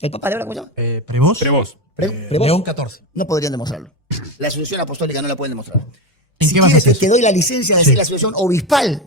¿El Papa de ahora, cómo se llama? Prevos, Prevos. Prevos. León XIV. No podrían demostrarlo. La sucesión apostólica no la pueden demostrar. ¿En Si qué basas quieres, eso? te doy la licencia de Sí. decir la sucesión obispal,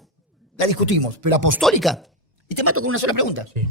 la discutimos, pero apostólica, y te mato con una sola pregunta. Sí.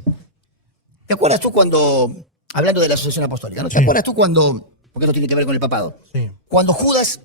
¿Te acuerdas tú cuando, hablando de la sucesión apostólica, ¿no? ¿Te Sí. acuerdas tú cuando, porque no tiene que ver con el papado, Sí. cuando Judas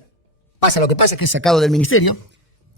pasa lo que pasa, que es sacado del ministerio,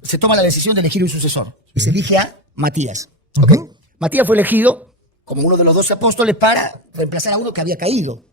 se toma la decisión de elegir un sucesor y se elige a Matías. ¿Ok? Ujú. Matías fue elegido como uno de los 12 apóstoles para reemplazar a uno que había caído.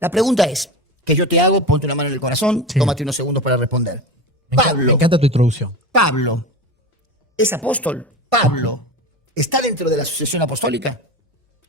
La pregunta es, que yo te hago, ponte una mano en el corazón, Sí. tómate unos segundos para responder. Me Pablo, encanta tu introducción. Pablo, ¿es apóstol? Pablo, ¿está dentro de la sucesión apostólica?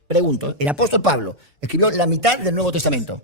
Pregunto, el apóstol Pablo escribió la mitad del Nuevo Testamento.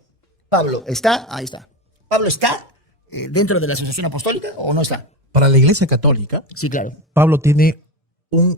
Pablo, ¿está? Ahí está. ¿Pablo está dentro de la sucesión apostólica o no está? Para la Iglesia Católica, Sí, claro. Pablo tiene un...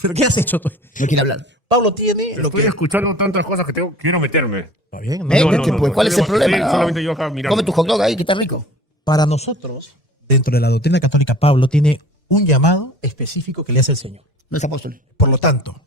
¿Pero qué has hecho tú? No quiere hablar. Pablo tiene lo Estoy que... escuchando tantas cosas que quiero meterme. Está bien, ¿Eh? no, ¿Qué, pues, ¿Cuál es el estoy problema? No. solamente yo acá mirando. Come tu hot dog ahí, que está rico. Para nosotros, dentro de la doctrina católica, Pablo tiene un llamado específico que le hace el Señor. No es apóstol. Por lo tanto,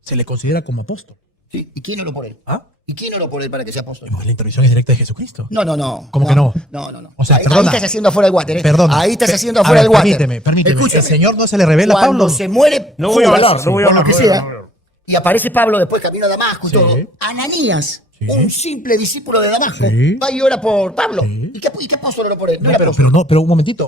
se le considera como apóstol. ¿Sí? ¿Y quién oró por él? ¿Ah? ¿Y quién oró por él para que sea apóstol? Pues la intervención es directa de Jesucristo. No, no, no. ¿Cómo que no? No, no, no. O sea, ahí, perdona. ahí estás haciendo afuera el water. ¿eh? Perdona. Ahí estás haciendo A afuera ver, el water. Permíteme. Escúchame. El Señor no se le revela a Cuando Pablo. se muere No voy a Judas, hablar, no voy a por lo hablar, que no voy a sea, hablar. y aparece Pablo después camino a Damasco y Sí. todo. Ananías, Sí. un simple discípulo de Damasco, Sí. va y ora por Pablo. Sí. ¿Y qué apóstol oró por él? No No, era pero, apóstol. pero un momentito,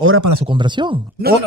ora para su conversión. No.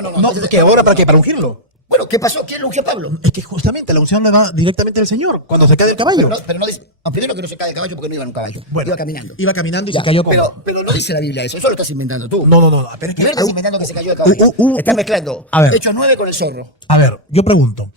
¿Qué? ¿Ora para qué? ¿Para ungirlo? Bueno, ¿qué pasó? ¿Quién lo ungió a Pablo? Es que justamente la unción le va directamente al Señor cuando se cae del caballo. Pero no dice. Primero que no se cae del caballo porque no iba en un caballo. Bueno, iba caminando. Iba caminando y Ya, se cayó como... pero no dice la Biblia eso. Eso lo estás inventando tú. No. Pero es que... Primero estás inventando que se cayó de caballo. Estás mezclando A ver. Hechos 9 con el zorro. A ver, yo pregunto.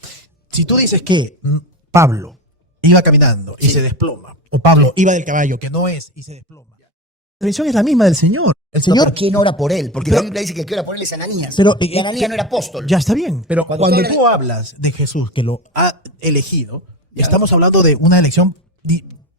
Si tú dices que Pablo iba caminando y Sí. se desploma, o Pablo iba del caballo, que no es, y se desploma, la intervención es la misma del Señor. El No, Señor... pero ¿quién ora por él? Porque Pero- la Biblia dice que el que ora por él es Ananías. Pero, y Ananías no era apóstol. Ya está bien, pero Cuando cuando tú tú hablas de Jesús, que lo ha elegido, estamos hablando de una elección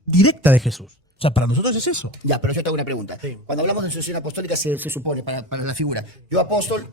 directa de Jesús. O sea, para nosotros es eso. Ya, pero yo te hago una pregunta. Sí. Cuando hablamos de sucesión apostólica se supone, para la figura, yo apóstol,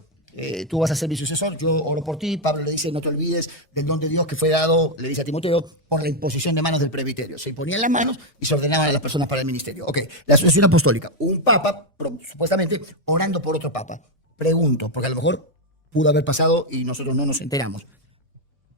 tú vas a ser mi sucesor, yo oro por ti, Pablo le dice, no te olvides del don de Dios que fue dado, le dice a Timoteo, por la imposición de manos del presbiterio. Se imponían las manos y se ordenaban a las personas para el ministerio. Ok, la sucesión apostólica, un papa, supuestamente, orando por otro papa. Pregunto, porque a lo mejor pudo haber pasado y nosotros no nos enteramos.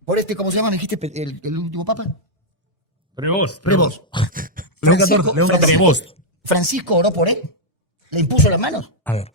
Por ¿cómo se llama? ¿Me dijiste el último papa? Prevos. Prevos. León XIV, León XIV. Prevos. Francisco oró por él. ¿Le impuso las manos? A ver,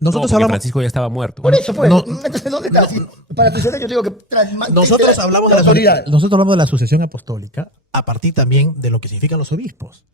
No, nosotros porque hablamos... Francisco ya estaba muerto. Por eso, pues. No. Entonces, ¿dónde está? Para tu yo digo que Nosotros hablamos, nosotros hablamos de la sucesión apostólica a partir también de lo que significan los obispos.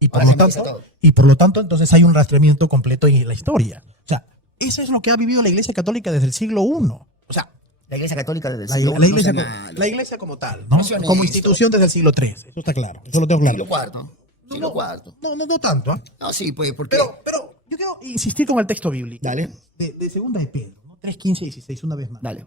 Y por, Ahora lo se empieza tanto, todo. y por lo tanto, entonces hay un rastreamiento completo en la historia. O sea, eso es lo que ha vivido la Iglesia Católica desde el siglo I. O sea, La Iglesia Católica desde el la, siglo la I, no iglesia, sea malo. la iglesia como tal, ¿no? No sea Como honesto. institución desde el siglo III. Eso está claro. Eso lo tengo claro. Siglo cuarto. Siglo cuarto. No tanto. ¿Ah? No, sí, pues, ¿por qué? Pero yo quiero insistir con el texto bíblico. Dale. De segunda de Pedro, ¿no? 3, 15 y 16, una vez más. Dale.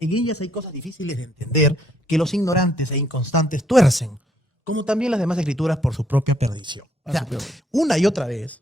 En ellas hay cosas difíciles de entender que los ignorantes e inconstantes tuercen, como también las demás escrituras por su propia perdición. O sea, una y otra vez,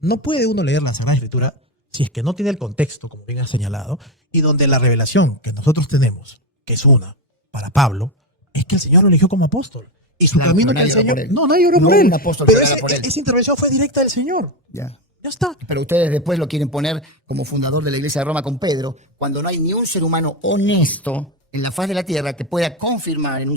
no puede uno leer la Sagrada Escritura si es que no tiene el contexto, como bien has señalado, y donde la revelación que nosotros tenemos, que es una, para Pablo, es que el Señor lo eligió como apóstol. Y su Claro, camino pero que el nadie oró Señor... por él. No, nadie oró No por hubo él. un apóstol Pero que orara por él. esa intervención fue directa del Señor. Ya. Ya está. Pero ustedes después lo quieren poner como fundador de la Iglesia de Roma con Pedro, cuando no hay ni un ser humano honesto en la faz de la tierra que pueda confirmar en un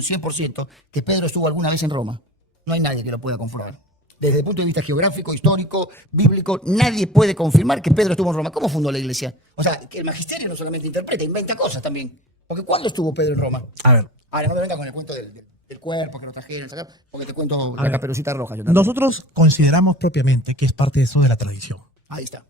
100% que Pedro estuvo alguna vez en Roma. No hay nadie que lo pueda comprobar. Desde el punto de vista geográfico, histórico, bíblico, nadie puede confirmar que Pedro estuvo en Roma. ¿Cómo fundó la iglesia? O sea, que el magisterio no solamente interpreta, inventa cosas también. Porque ¿cuándo estuvo Pedro en Roma? A ver, Ahora no me venga con el cuento del cuerpo, que lo trajeron, porque te cuento A la ver. Caperucita Roja. Yo también. nosotros consideramos propiamente que es parte de eso de la tradición. Ahí está.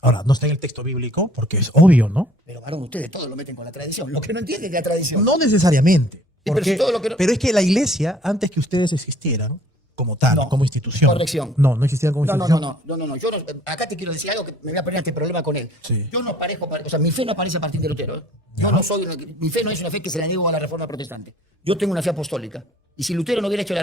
Ahora, no está en el texto bíblico porque es obvio, ¿no? Pero varón, ustedes todos lo meten con la tradición. Lo que no entienden es la tradición. No necesariamente. pero Porque- si todo lo que no- pero es que la iglesia, antes que ustedes existieran, como tal, No. como institución. Corrección. No, no existían como No, no, institución. no. Yo no, acá te quiero decir algo que me voy a poner este problema con él. Sí. Yo no parejo, o sea, mi fe no aparece a partir de Lutero. ¿Eh? Yo no soy mi fe no es una fe que se la debo a la reforma protestante. Yo tengo una fe apostólica. Y si Lutero no hubiera hecho la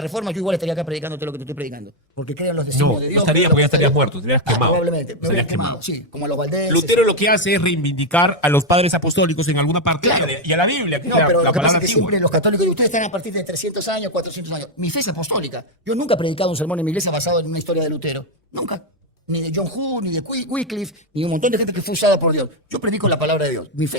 reforma, yo igual estaría acá predicándote lo que te estoy predicando. Porque creo en los designios No, de no Dios. estaría creo en porque ya lo que estarías está- muerto, estarías quemado. Probablemente. Me hubiera Estarías quemado. quemado. Sí, como a los Valdeses. Lutero lo que hace es reivindicar a los padres apostólicos en alguna parte Claro. y a la Biblia, que No, es la, pero la lo que pasa palabra es que antigua. siempre los católicos, y ustedes están a partir de 300 años, 400 años. Mi fe es apostólica. Yo nunca he predicado un sermón en mi iglesia basado en una historia de Lutero. Nunca. Ni de John Hus, ni de Wycliffe, ni un montón de gente que fue usada por Dios. Yo predico la palabra de Dios. Mi fe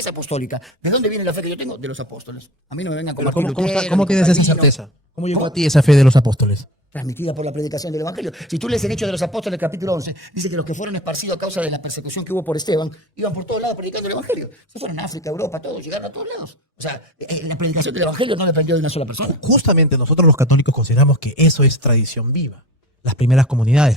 es apostólica. ¿De dónde viene la fe que yo tengo? De los apóstoles. A mí no me vengan con Pero Martín ¿cómo Lutero, tienes ni esa con Calvino. certeza? ¿Cómo llegó ¿Cómo? a ti esa fe de los apóstoles? Transmitida por la predicación del Evangelio. Si tú lees en Hechos de los Apóstoles, capítulo 11, dice que los que fueron esparcidos a causa de la persecución que hubo por Esteban, iban por todos lados predicando el Evangelio. Se fueron a África, Europa, todos, llegaron a todos lados. O sea, la predicación del Evangelio no dependió de una sola persona. Justamente nosotros los católicos consideramos que eso es tradición viva. Las primeras comunidades,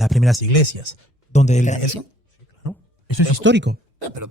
las primeras iglesias, donde ¿Tradición? Sí, claro. Eso es histórico.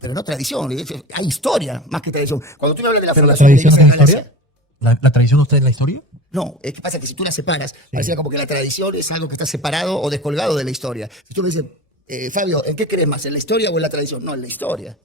Pero no tradición, hay historia más que tradición. Cuando tú me hablas de la Pero la fundación de tradición no la está en la iglesia de historia. Galacia, ¿La tradición no está en la historia? no, es que pasa que si tú la separas, pareciera como que la tradición es algo que está separado o descolgado de la historia. Si tú me dices, Fabio, ¿en qué crees más? ¿En la historia o en la tradición? No, en la historia.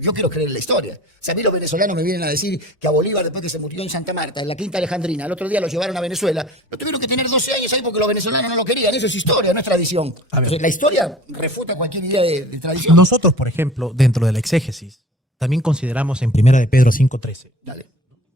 Yo quiero creer en la historia. O sea, a mí los venezolanos me vienen a decir que a Bolívar, después que se murió en Santa Marta, en la Quinta Alejandrina, al otro día lo llevaron a Venezuela, lo tuvieron que tener 12 años ahí porque los venezolanos no lo querían. Eso es historia, no es tradición. A ver. Entonces, la historia refuta cualquier idea de tradición. Nosotros, por ejemplo, dentro de la exégesis, también consideramos en Primera de Pedro 5:13, Dale,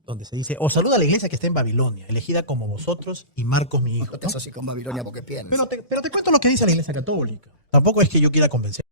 donde se dice, os saluda la iglesia que está en Babilonia, elegida como vosotros y Marcos mi hijo. no te asocies con Babilonia porque pierdes. Pero te cuento lo que dice la iglesia católica. Tampoco es que yo quiera convencer.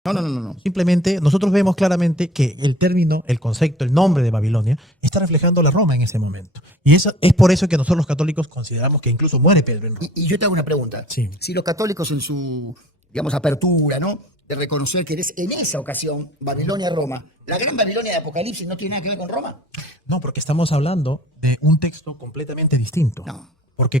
No. Simplemente nosotros vemos claramente que el término, el concepto, el nombre de Babilonia está reflejando la Roma en ese momento. Y eso es por eso que nosotros los católicos consideramos que incluso muere Pedro en Roma. Y yo te hago una pregunta. Sí. Si los católicos en su, digamos, apertura, ¿no? De reconocer que eres en esa ocasión Babilonia-Roma, la gran Babilonia de Apocalipsis no tiene nada que ver con Roma. No, porque estamos hablando de un texto completamente distinto. No. Porque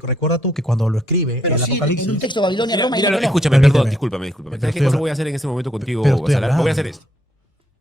recuerda tú que cuando lo escribe Pero el sí, Apocalipsis... en un texto Babilonia-Roma. Mira, yo no. escúchame, Permíteme. perdón, discúlpame. Pero ¿Sabes qué estoy cosa hablando. voy a hacer en este momento contigo, Pero estoy Gonzalo? Voy a hablando. hacer esto.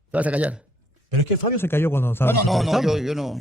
Te vas a callar. Pero es que Fabio se cayó cuando estaba... No, yo no.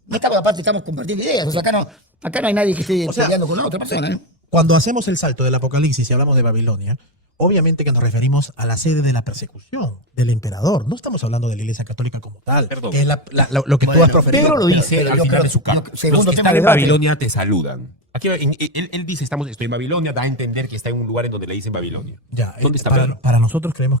No estamos aparte, estamos compartiendo ideas. O sea, acá no hay nadie que esté O sea, peleando con la otra persona, ¿eh? Cuando hacemos el salto del Apocalipsis y hablamos de Babilonia, obviamente que nos referimos a la sede de la persecución del emperador. No estamos hablando de la Iglesia Católica como tal, Perdón. que es lo que tú Bueno, has proferido. Pedro lo dice pero al yo final creo- de su carta. yo- segundo Los que tema están de en debate. Babilonia te saludan. Aquí él dice, estoy en Babilonia, da a entender que está en un lugar en donde le dicen Babilonia. Ya, ¿Dónde está Pedro? para nosotros creemos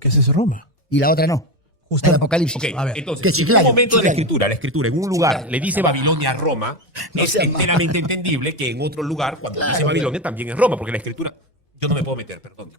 que ese es Roma. Y la otra no. Justo- El Apocalipsis. Ok, A ver, entonces, que si en Chiclayo, un momento de Chiclayo. la escritura, en un lugar Chiclayo. le dice Babilonia a Roma, No es seas malo. enteramente entendible que en otro lugar, cuando Claro, dice Babilonia, también es Roma, porque la escritura, yo no me puedo meter, perdón.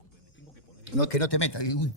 No, que no te metas. Uy.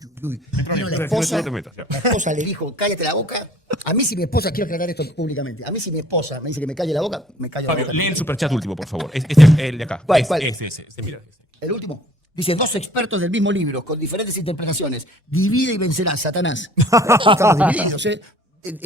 problema, La no esposa, te metas, ya. la esposa le dijo, cállate la boca. A mí si mi esposa, quiero aclarar esto públicamente, a mí si mi esposa me dice que me calle la boca, me callo la Fabio, boca. lee el superchat último, por favor. El de acá. ¿Cuál? Este, mira. El último. Dice, 2 expertos del mismo libro, con diferentes interpretaciones. Divide y vencerás, Satanás. Estamos divididos, ¿eh?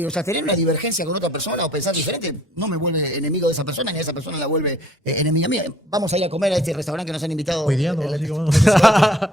O sea, tener una divergencia con otra persona o pensar diferente no me vuelve enemigo de esa persona, ni a esa persona la vuelve enemiga mía. Vamos a ir a comer a este restaurante que nos han invitado. Hoy día no, El- así como- no sé si hoy,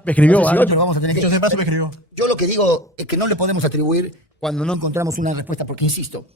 Me escribió, no sé si ¿ah? hoy, pero vamos a tener que... Dicho sea de paso, me escribió. Yo lo que digo es que no le podemos atribuir cuando no encontramos una respuesta, porque insisto,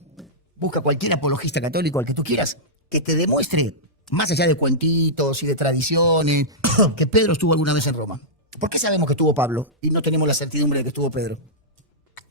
busca cualquier apologista católico, al que tú quieras, que te demuestre, más allá de cuentitos y de tradiciones, que Pedro estuvo alguna vez en Roma. ¿Por qué sabemos que estuvo Pablo y no tenemos la certidumbre de que estuvo Pedro?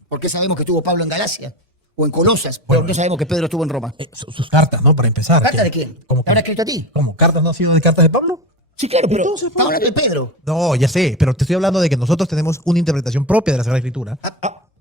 ¿Por qué sabemos que estuvo Pablo en Galacia o en Colosas, pero no sabemos que Pedro estuvo en Roma? Sus cartas, ¿no? Para empezar. ¿Carta que- de quién? ¿Cómo, ¿Te habrá escrito a ti? ¿Cómo? ¿Cartas no han sido de cartas de Pablo? Sí, claro, pero Entonces, estamos hablando de Pedro. No, ya sé, pero te estoy hablando de que nosotros tenemos una interpretación propia de la Sagrada Escritura.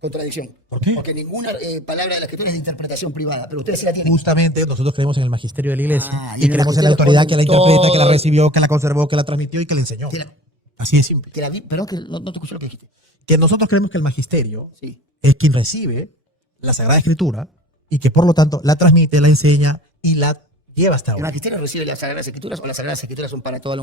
Contradicción. ¿Por qué? Porque ninguna palabra de la escritura es de interpretación privada, pero ustedes sí la tienen. Justamente nosotros creemos en el magisterio de la iglesia Ah, y y en el creemos en la magisterio autoridad que la ponen interpreta, que la todo. recibió, que la conservó, que la transmitió y que la enseñó. Que la- Así de simple. que la vi- perdón, que no te escuché lo que dijiste. Que nosotros creemos que el magisterio Sí. es quien recibe la Sagrada Escritura y que por lo tanto la transmite, la enseña y la lleva hasta ¿El ahora. magisterio recibe las Sagradas Escrituras o las Sagradas Escrituras son para toda la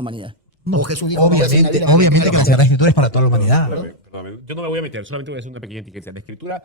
humanidad? No, O Jesús dijo, "Vamos a hacer una obviamente, vida obviamente que la Sagrada Escritura es para toda la humanidad. Perdóname. Yo no me voy a meter, solamente voy a hacer una pequeña etiqueta. La escritura,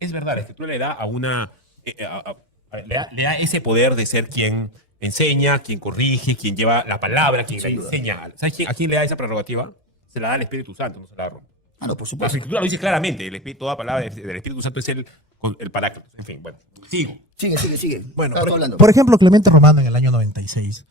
es verdad, la escritura le da a una. Le da ese poder de ser quien enseña, quien corrige, quien lleva la palabra, quien la enseña. ¿Sabes a quién le da esa prerrogativa? Se la da al Espíritu Santo, no se la da a Roma. Ah, no, por La supuesto. escritura lo dice claramente, toda palabra del Espíritu Santo es el paráclito. En fin, bueno, sigo. Sigue. Bueno, Estaba hablando. por ejemplo, Clemente Romano en el año 96,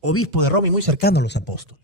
obispo de Roma y muy cercano a los apóstoles.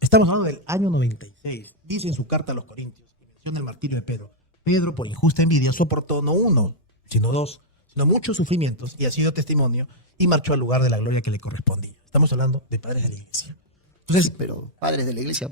Estamos hablando del año 96. Dice en su carta a los Corintios, y menciona el martirio de Pedro. Pedro, por injusta envidia, soportó no uno, sino dos, sino muchos sufrimientos y ha sido testimonio y marchó al lugar de la gloria que le correspondía. Estamos hablando de padres de la iglesia. Entonces, Pero padres de la iglesia,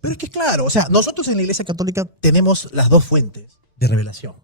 pero es que claro, o sea, nosotros en la Iglesia Católica tenemos las dos fuentes de revelación,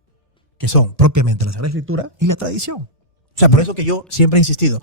que son propiamente la Sagrada Escritura y la tradición. O sea, por eso que yo siempre he insistido,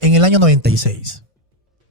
en el año 96,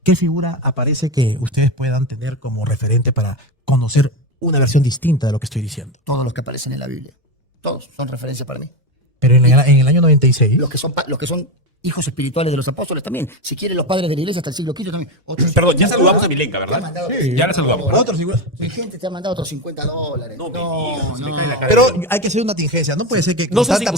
¿qué figura aparece que ustedes puedan tener como referente para conocer una versión distinta de lo que estoy diciendo? todos los que aparecen en la Biblia, todos son referencia para mí. Pero en el año 96, Los que son hijos espirituales de los apóstoles también. Si quieren los padres de la iglesia hasta el siglo V también. Perdón, ya saludamos a Milenka, Te han ¿verdad? mandado Sí, ya la saludamos. otros figuras. Mi gente te ha mandado otros $50. No, me digas, se me cae la cara. Pero hay que hacer una tingencia, no puede ser que ¿No con son, tanta ¿son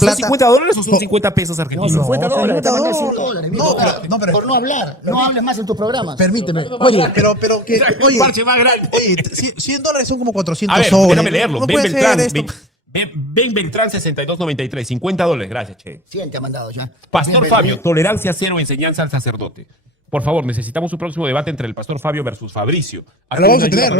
plata... 50 dólares o son 50 pesos argentinos? No, $50. Te han mandado $100. No, pero- por no hablar. No hables más en tus programas. Permíteme. Oye, pero que... Oye, Parche más grande. oye, $100 son como 400 A ver, soles. déjame leerlo. No Ben puede ser Beltrán, esto. Ben Beltrán 6293, $50. Gracias, che. 100 te ha mandado ya. Pastor Bien, Fabio, bien. tolerancia cero, enseñanza al sacerdote. Por favor, necesitamos un próximo debate entre el Pastor Fabio versus Fabricio. Lo vamos a tener, lo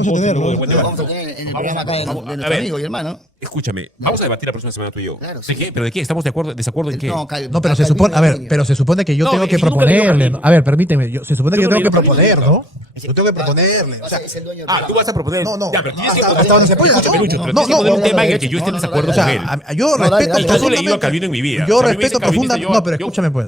vamos a tener, Luego de lo buen Lo debate. vamos a tener en el Vamos, programa acá de vamos, a nuestro ver. amigo y hermano. Escúchame, vamos a debatir la próxima semana tú y yo. Claro, ¿De sí. qué? ¿Pero de qué? ¿Estamos de acuerdo, desacuerdo en qué? No, No, pero se supone, a ver, pero se supone que yo No, tengo es que que yo nunca le digo proponerle. Calvino. A ver, permíteme, se supone que Yo yo no tengo le que digo proponer, Calvino. ¿no? Yo tengo que proponerle. O sea, es el dueño del Ah, programa. tú vas a proponer. No, no. Ya, pero tienes que Hasta donde se puede, escúchame, ¿no? Lucho, pero No, tienes que poner no, un no, tema en el no, que yo esté en no, desacuerdo o con sea, él. yo No, dale, respeto dale, Y yo solo he leído a profundamente. Calvino en mi vida. Yo Si a mí me respeto dice calvinista, profundamente. No, pero escúchame, pues.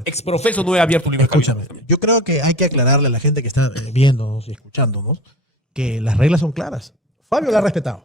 Exprofeso no he abierto un libro de Calvino. Escúchame. Yo creo que hay que aclararle a la gente que está viéndonos y escuchándonos que las reglas son claras. Fabio la ha respetado.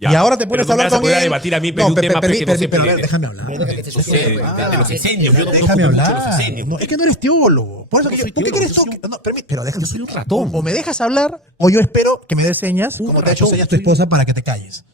Ya, Y ahora te pero pones no a me hablar vas a con poder él. debatir a mí, pero un pe- tema pe- que no sé pero a ver, pelear. déjame hablar. Deja que te No sé, suceda, de los esenios. Yo no Déjame toco mucho los hablar. esenios. No, es que no eres teólogo. Por eso No que soy ¿tú qué teólogo, quieres yo tú? soy No, pero déjame. yo soy un ratón. O me dejas hablar o yo espero que me des señas, como te ha hecho ratón, señas tu soy un- esposa para que te calles.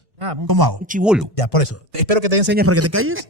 ¿Cómo hago? Un chibolo. Ya, por eso. Espero que te den señas para que te calles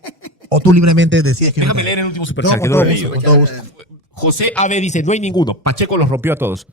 o tú libremente decides que no Déjame te- leer el último No, superchat que con no lo he todo leído. gusto, con todo gusto. José AB dice, no hay ninguno. Pacheco los rompió a todos.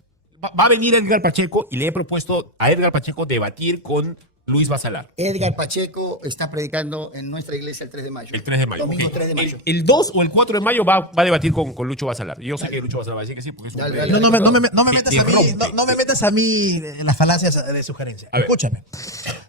Va a venir Edgar Pacheco y le he propuesto a Edgar Pacheco debatir con Luis Basalar. Edgar Pacheco está predicando en nuestra iglesia el 3 de mayo. El 3 de mayo. Domingo ok. 3 de mayo. El 2 o el 4 de mayo va a debatir con Lucho Basalar. Yo sé que Lucho Basalar va a decir que sí, porque es un... Dale, dale. No, no me metas Te a mí, rompe. no me metas a mí en las falacias de sugerencia. A ver. Escúchame.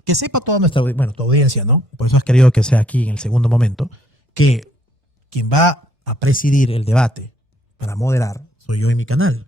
Que sepa toda tu audiencia, ¿no? Por eso has querido que sea aquí en el segundo momento, que quien va a presidir el debate para moderar soy yo en mi canal.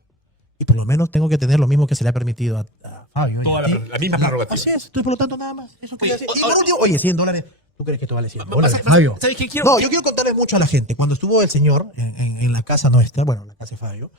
Y por lo menos tengo que tener lo mismo que se le ha permitido a Fabio. y Toda a ti. la misma prerrogativa. Así es. Entonces, por lo tanto, nada más. Eso quería Oye, decir. Y por último, oye, $100. ¿Tú crees que esto vale $100? Vas a- Fabio. ¿Sabes qué quiero? No, yo quiero contarles mucho a la gente. Cuando estuvo el señor en la casa nuestra, bueno, la casa de Fabio,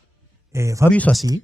Fabio hizo así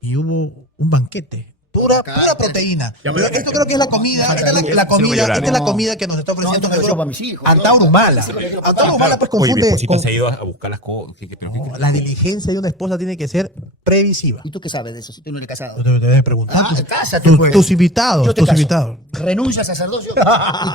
y hubo un banquete. Pura proteína. Ya, Pero bueno, esto creo que es la comida, esta es la se lo voy a comida, llorar. esta es la No. comida que nos está No, ofreciendo esto me lo llevo para mis hijos. Antauro Humala. Antauro Humala pues Oye, mi confunde. esposita se ha ido a buscar las cosas. No, la diligencia de una esposa tiene que ser previsiva. ¿Y tú qué sabes de eso si tú no eres casado? Te debes preguntar. Ah, cásate, pues. Tus invitados, Yo te tus caso. invitados. Renuncio a sacerdocio y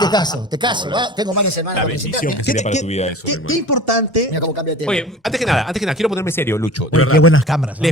te caso. ¿va? Tengo varias semanas La para bendición visitarte. que sería para tu vida eso, hermano. Qué importante. Mira cómo cambia de tema. Oye, antes que nada, quiero ponerme serio, Lucho. De Oye, verdad. qué buenas cámaras. ¿no?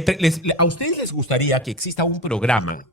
¿A ustedes les gustaría que exista un programa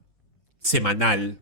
semanal,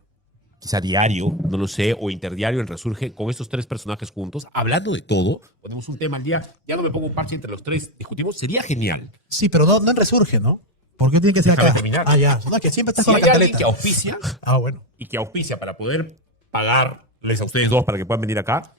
quizá diario, no lo sé, o interdiario en Resurge, con estos tres personajes juntos, hablando de todo? Ponemos un tema al día, ya no me pongo un parche entre los tres, discutimos, sería genial. Sí, pero no en Resurge, ¿no? ¿Por qué tiene que ser Déjame acá? terminar. Ah, ya. No, es que siempre estás Si con hay la alguien que cantaleta. auspicia, Ah, bueno. y que auspicia para poder pagarles a ustedes dos para que puedan venir acá,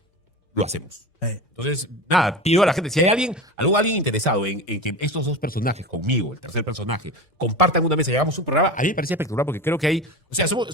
lo hacemos. Entonces, nada, pido a la gente, si hay alguien interesado en que estos dos personajes, conmigo, el tercer personaje, compartan una mesa y hagamos un programa, a mí me parece espectacular porque creo que hay, o sea, somos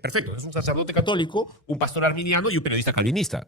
perfectos, es un sacerdote católico, un pastor arminiano y un periodista calvinista.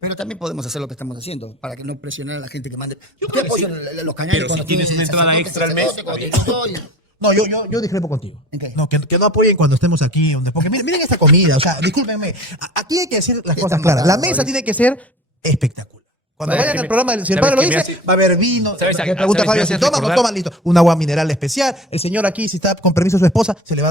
Pero también podemos hacer lo que estamos haciendo para que no presionar a la gente que mande. Yo Yo creo que apoyo sí. los canales Pero cuando si tienes tienen una entrada sacerdote, extra al mes, sacerdote, está cuando tienen todo, No, yo discrepo contigo. ¿En qué? No, que no apoyen cuando estemos aquí. Porque miren esta comida. O sea, discúlpenme. Aquí hay que hacer las ¿Qué cosas están claras. La matando, mesa Luis? tiene que ser espectacular. Cuando ¿Sabes vayan qué al me- programa, si el sabes padre lo qué me dice, hace- va a haber vino. ¿Sabes a- Le pregunta a sabes qué Fabio me si hace toma o no recordar? toma, listo. Un agua mineral especial. El señor aquí, si está con permiso de su esposa, se le va a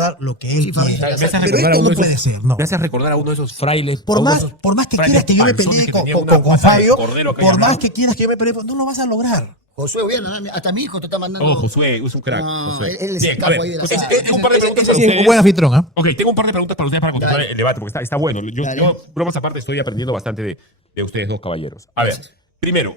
dar lo que él Sí, Fabio, quiera. me hace Pero recordar a esto uno no de puede esos- ser, no. Me hace recordar a uno de esos frailes. Por a uno de más, esos por más que frailes quieras que yo me panzones pelee que con, tenían con, una con pata de Fabio, cordero que por más llamaban. que quieras que yo me pelee, no lo vas a lograr. Josué, voy a nadar, hasta mi hijo te está mandando. Oh, Josué, es un crack. No, Josué. él es Bien, el a capo ver, ahí de la entonces, sala. tengo un par de preguntas para Sí, un ustedes. buen anfitrión, ¿ah? Ok, tengo un par de preguntas para ustedes para continuar Dale. el debate, porque está bueno. Dale. Yo, bromas aparte, estoy aprendiendo bastante de ustedes dos caballeros. A ver, Gracias. primero,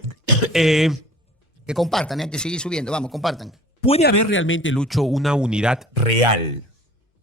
Que compartan, hay que seguir subiendo, vamos, compartan. ¿puede haber realmente, Lucho, una unidad real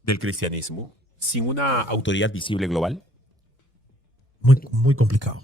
del cristianismo sin una autoridad visible global? Muy complicado.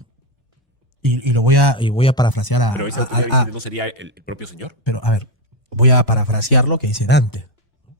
Y voy a parafrasear a... Pero esa a- autoridad a- visible no sería el propio Señor. pero, a ver, voy a parafrasear lo que dice Dante, ¿no?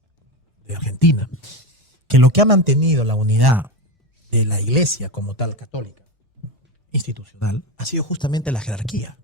De Argentina. Que lo que ha mantenido la unidad de la iglesia como tal, católica, institucional, ha sido justamente la jerarquía.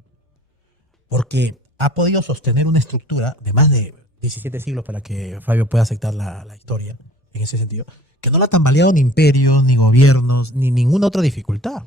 Porque ha podido sostener una estructura de más de 17 siglos, para que Fabio pueda aceptar la historia en ese sentido, que no la ha tambaleado ni imperios, ni gobiernos, ni ninguna otra dificultad.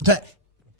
O sea,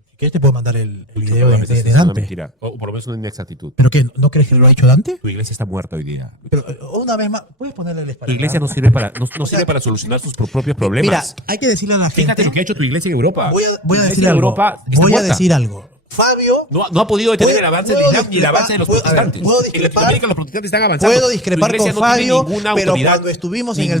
si quieres te puedo mandar el video de Es una Dante. mentira, o por lo menos una inexactitud. ¿Pero qué? ¿No crees que lo ha hecho Dante? Tu iglesia está muerta hoy día. Pero una vez más, ¿puedes ponerle el Tu espacio? iglesia no sirve para, no sirve para solucionar sus propios problemas. Mira, hay que decirle a la gente. Fíjate lo que ha hecho tu iglesia en Europa. Voy Tu a iglesia decir en algo. Europa está Voy a muerta. decir algo. Fabio, No ha podido detener ¿Puedo- el avance del puedo Islam ni el avance de los discrepar? protestantes. ¿Puedo En discrepar? Latinoamérica los protestantes están avanzando. puedo Tu discrepar iglesia con no tiene Fabio, ninguna pero autoridad cuando estuvimos ni en el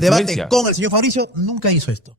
debate influencia. con el señor Fabricio, nunca hizo esto.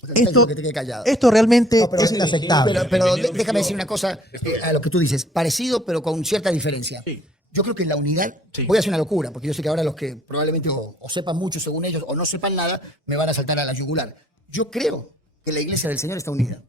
O sea, te Esto, digo que te quede callado. esto realmente No, pero- es inaceptable. Pero Bienvenido, déjame bienvenido. decir una cosa a lo que tú dices. Parecido, pero con cierta diferencia. Sí. Yo creo que la unidad, Sí. voy a hacer una locura, porque yo sé que ahora los que probablemente o sepan mucho según ellos o no sepan nada, me van a saltar a la yugular. Yo creo que la iglesia del Señor está unida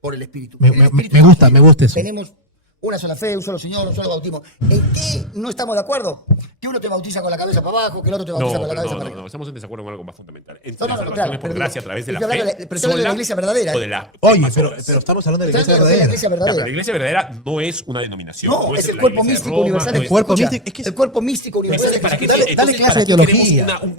por el Espíritu. Me- El me- Espíritu me está gusta, unido. me gusta eso. Tenemos una sola fe, un solo Señor, un solo bautismo. ¿En qué no estamos de acuerdo? Que uno te bautiza con la cabeza para abajo, que el otro te No, bautiza con la pero cabeza no, para no, arriba. no, estamos en desacuerdo con algo más fundamental. En No, no, la no, salvación claro, es por pero gracia digo, a través de la estoy fe. hablando pero estoy hablando de la sola iglesia verdadera. o de la Oye, más pero obras. estamos hablando de la Estoy iglesia hablando de la verdadera. iglesia Ya, pero verdadera. la iglesia verdadera no es una denominación. No, es el la cuerpo iglesia de místico Roma, universal. no El cuerpo Escucha, místico, es que- el cuerpo místico universal. Entonces, ¿para qué, Dale- entonces, dale ¿para clase de qué teología. queremos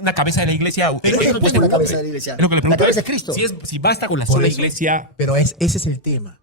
una cabeza de la iglesia? Pero es que Después tengo una del cabeza nombre. de la iglesia. Es lo que le La pregunto. cabeza es Cristo. Si basta con la Por sola eso. iglesia. Pero ese es el tema.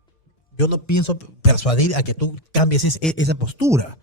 Yo no pienso persuadir a que tú cambies esa postura.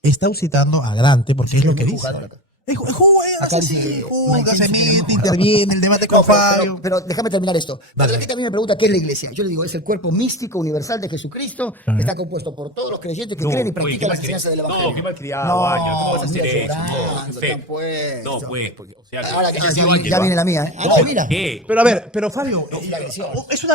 Está citando a Dante porque es lo que es dice. jugador acá. Hace Acá así, dice, juzga, se Mike Tyson mete, es interviene, el debate con No, Fabio. pero déjame terminar esto. Dale. La gente también me pregunta qué es la iglesia. Yo le digo, es el cuerpo místico universal de Jesucristo, que está compuesto por todos los creyentes que creen y practican las enseñanzas del Evangelio. No, qué malcriado, Ángel. ¿Cómo vas a hacer mira, eso? llorando, No, usted. tan puesto. No, pues. Porque, o sea, Ahora sí, ya, sí, ya Ángel, ya va. viene la mía. ¿Eh? No, Mira. ¿qué? Pero a ver, pero Fabio, Es una agresión. es una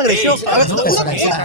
agresión. Sí, A ver, no,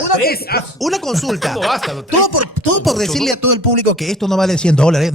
una- tres, una consulta. No basta, no, Todo por decirle a todo el público que esto no vale $100.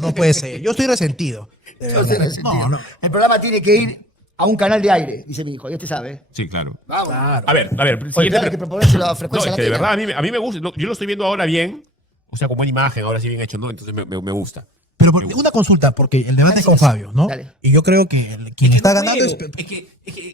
No puede ser. Yo estoy resentido. Yo sé lo sentido. No. El programa tiene que ir a un canal de aire, dice mi hijo. Y usted sabe. Sí, claro. Vamos. A ver, Oye, siguiente claro, hay que proponérselo a frecuencia No, es que de latina. verdad a mí me gusta. Yo lo estoy viendo ahora bien. O sea, con buena imagen, ahora sí bien hecho, ¿no? Entonces me gusta. Pero una consulta, porque el debate es con Fabio, ¿no? Dale. Y yo creo que quien está No ganando puedo. es...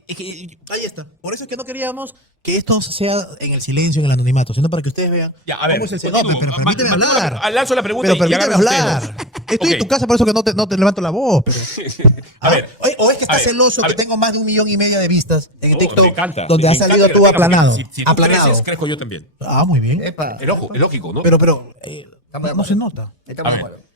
Es que Ahí está. Por eso es que no queríamos que esto sea en el silencio, en el anonimato, sino para que ustedes vean Ya, a ver, cómo es el continúo. No, pero permíteme Ma- ma- hablar. lanzo la pregunta Pero y permíteme agarren hablar. ustedes. Estoy Ok. en tu casa, por eso que no te levanto la voz. Pero... A ver. O es que a estás ver, celoso a que ver. tengo más de 1,5 millones de vistas en No, TikTok, me encanta. donde Me has encanta salido que tú lo tenga, porque aplanado. Si tú aplanado. creces, crezco yo también. Ah, muy bien. Epa. Es lógico, ¿no? Pero Estamos de no acuerdo. se nota. Estamos A de ver, acuerdo.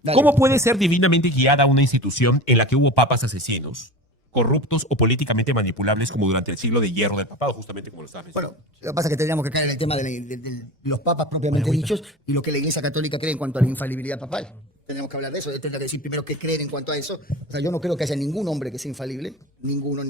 Dale. ¿Cómo puede ser divinamente guiada una institución en la que hubo papas asesinos, corruptos o políticamente manipulables como durante el siglo de hierro del papado, justamente como lo estabas mencionando? Bueno, lo que pasa es que tendríamos que caer en el tema de los papas propiamente dichos y lo que la Iglesia Católica cree en cuanto a la infalibilidad papal. Tenemos que hablar de eso, tendría que decir primero qué creen en cuanto a eso. O sea, yo no creo que haya ningún hombre que sea infalible, ninguno.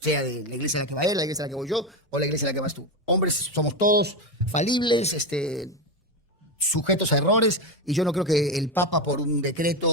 Sea de la iglesia a la que va él, la iglesia a la que voy yo o la iglesia a la que vas tú. Hombres somos todos falibles, sujetos a errores, y yo no creo que el Papa por un decreto,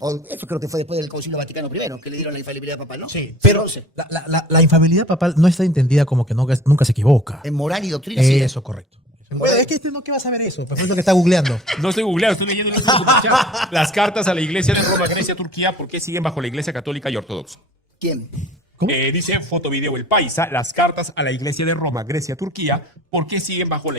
o eso creo que fue después del Concilio Vaticano I, que le dieron la infalibilidad papal, ¿no? Sí, Pero pero la infabilidad papal no está entendida como que nunca se equivoca. en moral y doctrina sí. Eso, correcto. Bueno, es que no, ¿qué vas a ver eso? Por eso que está googleando. No estoy googleando, estoy leyendo el superchat. Las cartas a la iglesia de Roma, Grecia, Turquía, ¿por qué siguen bajo la iglesia católica y ortodoxa? ¿Quién? ¿Cómo? Dice foto video el paisa, las cartas a la iglesia de Roma, Grecia, Turquía, ¿por qué siguen bajo la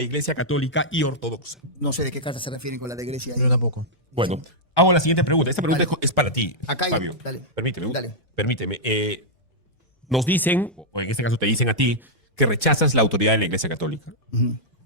iglesia católica y ortodoxa? No sé de qué carta se refieren con la de Grecia. Yo tampoco. Bueno, hago la siguiente pregunta. Esta pregunta Dale. es para ti, Acá hay- Fabio. dale. Permíteme. Dale. Permíteme. Nos dicen, o en este caso te dicen a ti, que rechazas la autoridad de la iglesia católica.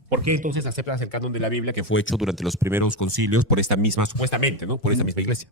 ¿Por qué entonces aceptas el canon de la Biblia que fue hecho durante los primeros concilios por esta misma, supuestamente, ¿no? Por esta misma iglesia?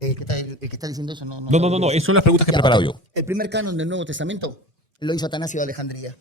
El que está diciendo eso no. No. Esas son las preguntas que he Ya, preparado ok. yo. El primer canon del Nuevo Testamento lo hizo Atanasio de Alejandría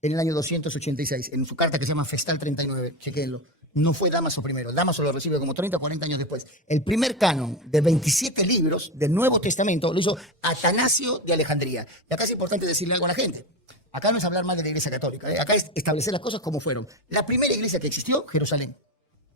en el año 286, en su carta que se llama Festal 39. Chequenlo. No fue Dámaso primero. Dámaso lo recibe como 30 o 40 años después. El primer canon de 27 libros del Nuevo Testamento lo hizo Atanasio de Alejandría. Y acá es importante decirle algo a la gente. Acá no es hablar mal de la Iglesia Católica. Acá es establecer las cosas como fueron. La primera iglesia que existió, Jerusalén.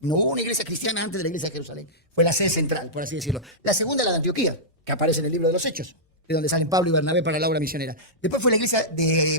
No hubo una iglesia cristiana antes de la iglesia de Jerusalén. Fue la sede central, por así decirlo. La segunda, la de Antioquía, que aparece en el libro de los Hechos, de donde salen Pablo y Bernabé para la obra misionera. Después fue la iglesia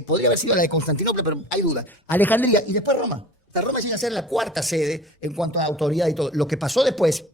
podría haber sido la de Constantinopla, pero hay duda. Alejandría y después Roma. Roma llega a ser la cuarta sede en cuanto a autoridad y todo. Lo que pasó después,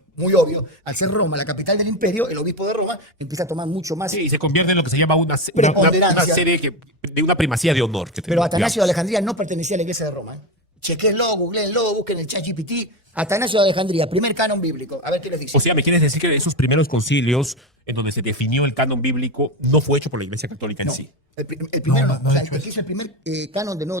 muy obvio, al ser Roma la capital del imperio, el obispo de Roma empieza a tomar mucho más. Sí, se convierte en lo que se llama una Preponderancia. serie de una primacía de honor. Pero Atanasio de Alejandría no pertenecía a la iglesia de Roma. Chequenlo, googleenlo, busquen el ChatGPT. Atanasio de Alejandría, primer canon bíblico. A ver qué les dice. O sea, ¿me quieres decir que esos primeros concilios en donde se definió el canon bíblico no fue hecho por la Iglesia Católica en No, sí? el primero No, no. no O sea, ha hecho el que hizo el primer canon del Nuevo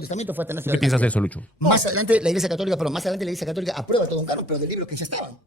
Testamento fue Atanasio ¿Qué de piensas de Alejandría. eso, Lucho? Más adelante la Iglesia Católica aprueba todo un canon, pero de libros que ya estaban.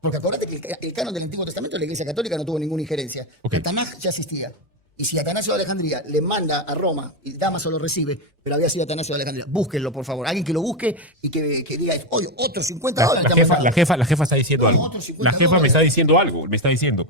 Porque acuérdate que el canon del Antiguo Testamento la Iglesia Católica no tuvo ninguna injerencia. Ok. El Tanaj ya existía. Y si Atanasio de Alejandría le manda a Roma y Dámaso lo recibe, pero había sido Atanasio de Alejandría, búsquenlo, por favor. Alguien que lo busque y que diga, oye, otros 50 La dólares. te hemos pagado. jefa está diciendo No, algo. otros 50 La jefa me dólares. está diciendo algo. Me está diciendo,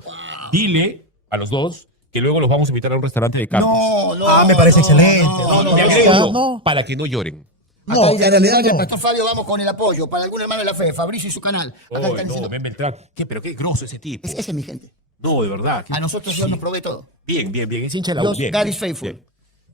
dile a los dos que luego los vamos a invitar a un restaurante de carnes. Ah, me parece excelente. Le no, agrego yo, no. para que no lloren. Acá No, dice, en realidad el no. pastor Fabio, vamos con el apoyo. Para algún hermano de la fe, Fabricio y su canal. Acá están diciendo, Ben Beltrán. Pero qué grosso ese tipo. ese es mi gente. No, de verdad. A nosotros Dios nos provee todo. Bien. Es hincha de la Dios, U. Bien, God bien, is faithful. bien.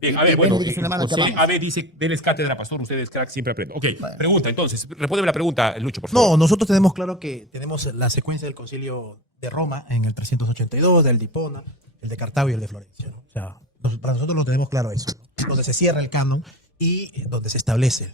Bien, a ver, Y bueno, Benedict es una mano, te José amamos. Ave dice, denles cátedra, pastor, ustedes crack, siempre aprenden. Ok, Bueno. pregunta, entonces, respóndeme la pregunta, Lucho, por favor. No, nosotros tenemos claro que tenemos la secuencia del concilio de Roma en el 382, del de Hipona, el de Cartago y el de Florencia, ¿no? O sea, para nosotros lo tenemos claro eso, ¿no? Donde se cierra el canon y donde se establece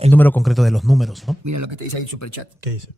el número concreto de los números, ¿no? Mira lo que te dice ahí el superchat. ¿Qué dice?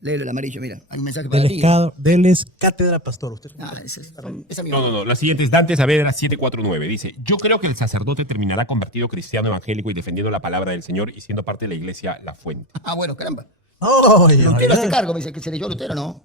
Léelo el amarillo, mira. Hay un mensaje para ti. Deles cátedra, pastor. Usted Esa es mi No, la siguiente es Dante Saavedra 749. Dice, yo creo que el sacerdote terminará convertido cristiano evangélico y defendiendo la palabra del Señor y siendo parte de la iglesia La Fuente. Ah, bueno, caramba. Oh, Lutero hace cargo, me dice que seré yo Lutero, ¿no?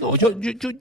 No, yo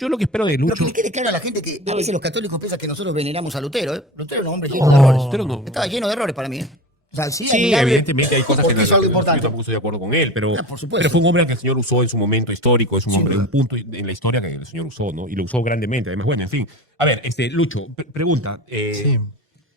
lo que espero de Pero Lucho... que le quede claro a la gente que a veces los católicos piensan que nosotros veneramos a Lutero, ¿eh? Lutero es un hombre lleno de No, errores. Lutero no. Estaba lleno de errores para mí, ¿eh? O sea, sí, Sí, admirable, evidentemente hay cosas que porque es algo yo importante. tampoco estoy de acuerdo con él, pero, Por supuesto. pero fue un hombre al que el Señor usó en su momento histórico, es un Sin hombre, duda. un punto en la historia que el Señor usó, ¿no? Y lo usó grandemente, además, bueno, en fin. A ver, Lucho, pregunta. Sí.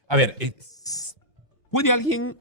A ver, ¿puede alguien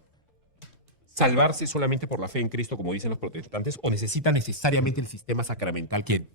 salvarse solamente por la fe en Cristo, como dicen los protestantes, o necesita necesariamente el sistema sacramental que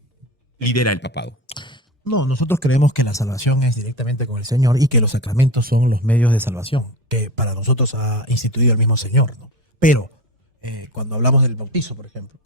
lidera el papado? No, nosotros creemos que la salvación es directamente con el Señor y que los sacramentos son los medios de salvación que para nosotros ha instituido el mismo Señor, ¿no? Pero cuando hablamos del bautizo, por ejemplo,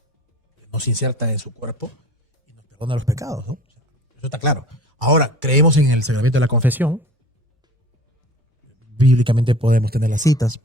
nos inserta en su cuerpo y nos perdona los pecados, ¿no? O sea, eso está claro. Ahora, creemos en el sacramento de la confesión. Bíblicamente podemos tener las citas,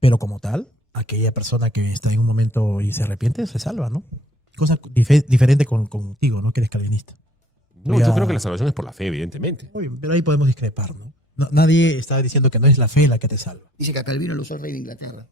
pero como tal, aquella persona que está en un momento y se arrepiente, se salva, ¿no? Cosa diferente contigo, ¿no? Que eres calvinista. No, Ya. yo creo que la salvación es por la fe, evidentemente. Muy bien, pero ahí podemos discrepar, ¿no? Nadie está diciendo que no es la fe la que te salva. Dice que a Calvino lo usó el rey de Inglaterra.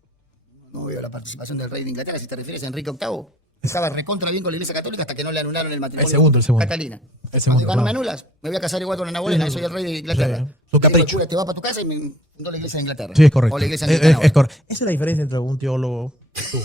No veo la participación del rey de Inglaterra. Si te refieres a Enrique VIII, estaba recontra bien con la Iglesia Católica hasta que no le anularon el matrimonio. El segundo. Catalina. El segundo, Cuando me claro. anulas, me voy a casar igual con Ana Bolena, soy el rey de Inglaterra. Sí, su Y digo, capricho. "Cura, te vas para tu casa y me fundó la Iglesia de Inglaterra. Sí, es correcto. O la Iglesia Es anglicana. correcto. Esa es la diferencia entre un teólogo y tú.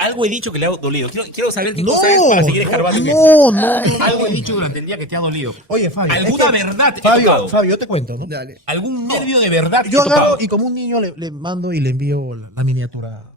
Algo he dicho que le ha dolido. Quiero saber qué No, cosa es para seguir escarbando en no. eso. Algo he dicho durante el día que te ha dolido. Oye, Fabio. ¿Alguna es que- verdad te he tocado? Fabio, yo te cuento, ¿no? Dale. ¿Algún nervio de verdad te Yo he tocado? agarro y como un niño le mando y le envío la miniatura a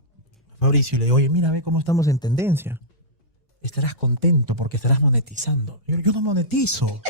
Fabricio y le digo, oye, mira, ve cómo estamos en tendencia. Estarás contento porque estarás monetizando. Yo no monetizo.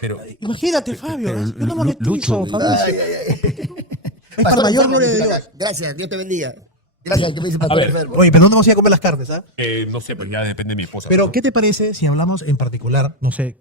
Pero, Imagínate, Fabio. pero, Yo no monetizo, Lucho, Fabricio. Es para Pastor mayor enfermo, gloria de dice Dios. acá. Gracias, Dios te bendiga. Gracias al que me dice A pastor ver, enfermo. Oye, pero no vamos a ir a comer las carnes, ¿ah? no sé, pues ya depende de mi esposa. Pero, ¿qué te parece si hablamos en particular, no sé,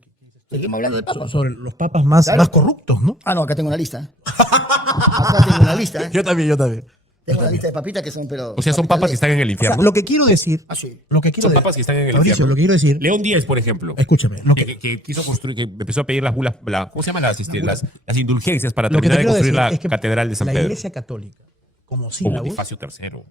Seguimos hablando del Papa. sobre los papas más, Claro. más corruptos, ¿no? Ah, no, acá tengo una lista. Acá tengo una lista. Yo también. Tengo una lista de papitas que son, pero... O sea, son papas que están en el O sea, infierno. lo que quiero decir, Ah, sí. lo que quiero Son de- papas que están en el Mauricio, infierno. lo que quiero decir, León Díez, por ejemplo. escúchame, lo Que quiso construir, que empezó a pedir las bulas, ¿cómo se llaman las indulgencias para lo que te terminar de quiero construir decir la es que catedral de San la Pedro? Iglesia Católica, como Como sílabus, Bonifacio III,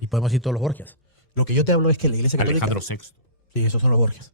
y podemos decir todos los Borgias. Lo que yo te hablo es que la Iglesia Católica... Alejandro VI. Sí, esos son los Borgias.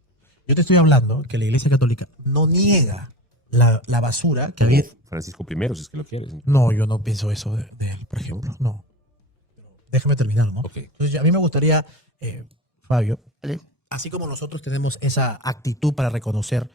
Yo te estoy hablando que la Iglesia Católica no niega la basura que había... Francisco I, si es que lo quieres. No, yo no pienso eso de él, por ejemplo. No. Déjame terminar, ¿no? Ok. Entonces, a mí me gustaría, Fabio, ¿Vale? así como nosotros tenemos esa actitud para reconocer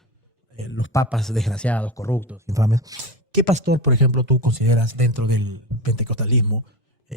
los papas desgraciados, corruptos, infames, ¿qué pastor, por ejemplo, tú consideras dentro del pentecostalismo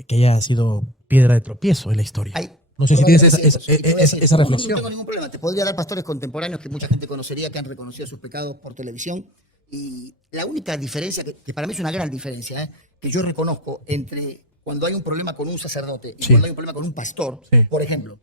que haya sido piedra de tropiezo en la historia? Hay- No sé si Bueno, tienes decir, y te voy a decir, esa no, reflexión. No tengo ningún problema. Te podría dar pastores contemporáneos que mucha gente conocería, que han reconocido sus pecados por televisión. Y la única diferencia, que para mí es una gran diferencia, que yo reconozco entre cuando hay un problema con un sacerdote y Sí. cuando hay un problema con un pastor, Sí. por ejemplo,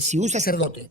si un sacerdote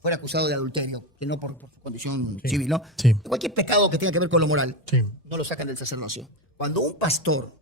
fuera acusado de adulterio, que no por su condición Sí. civil, ¿no? Sí. Cualquier pecado que tenga que ver con lo moral, Sí. no lo sacan del sacerdocio. Cuando un pastor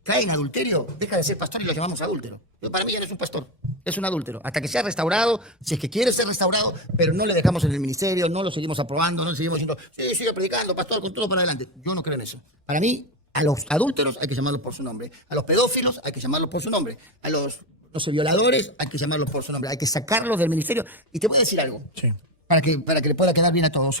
cae en adulterio, deja de ser pastor y lo llamamos adúltero. Pero para mí ya no es un pastor, es un adúltero. Hasta que sea restaurado, si es que quiere ser restaurado, pero no le dejamos en el ministerio, no lo seguimos aprobando, no le seguimos diciendo, sí, siga predicando, pastor, con todo para adelante. Yo no creo en eso. Para mí, a los adúlteros hay que llamarlos por su nombre. A los pedófilos hay que llamarlos por su nombre. A los, no sé, violadores hay que llamarlos por su nombre. Hay que sacarlos del ministerio. Y te voy a decir algo. Sí. Para que le pueda quedar bien a todos,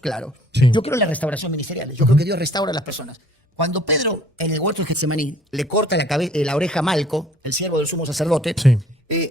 claro. Sí. Yo creo en la restauración ministerial. Yo creo que Dios restaura a las personas. Cuando Pedro, en el huerto de Getsemaní, le corta la oreja a Malco, el siervo del sumo sacerdote, Sí.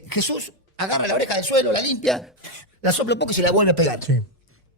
Jesús agarra la oreja del suelo, la limpia, la sopla un poco y se la vuelve a pegar. Sí.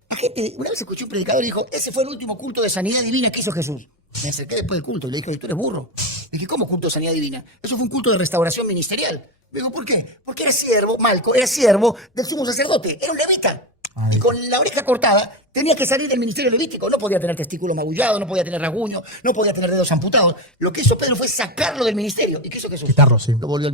La gente, una vez escuché un predicador y dijo, ese fue el último culto de sanidad divina que hizo Jesús. Me acerqué después del culto y le dije, tú eres burro. Le dije, ¿cómo culto de sanidad divina? Eso fue un culto de restauración ministerial. Me dijo, ¿por qué? Porque era siervo, Malco, era siervo del sumo sacerdote, era un levita. Ay. Y con la oreja cortada tenía que salir del ministerio levítico. No podía tener testículo magullado, no podía tener rasguño, no podía tener dedos amputados. Lo que hizo Pedro fue sacarlo del ministerio. ¿Y qué hizo Jesús? Quitarlo, sí. Lo volvió al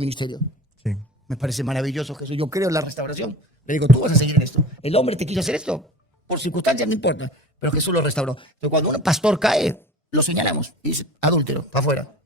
ministerio. Sí. Me parece maravilloso, Jesús. Yo creo en la restauración. Le digo, tú vas a seguir en esto. El hombre te quiso hacer esto. Por circunstancias no importa. Pero Jesús lo restauró. Pero cuando un pastor cae, lo señalamos. Y dice, adúltero, para afuera.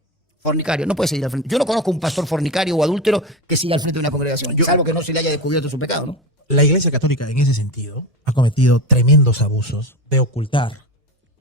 Fornicario, no puede seguir al frente. Yo no conozco un pastor fornicario o adúltero que siga al frente de una congregación. Salvo que no se le haya descubierto su pecado, ¿no? La Iglesia Católica, en ese sentido, ha cometido tremendos abusos de ocultar,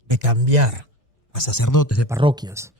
de cambiar a sacerdotes de parroquias,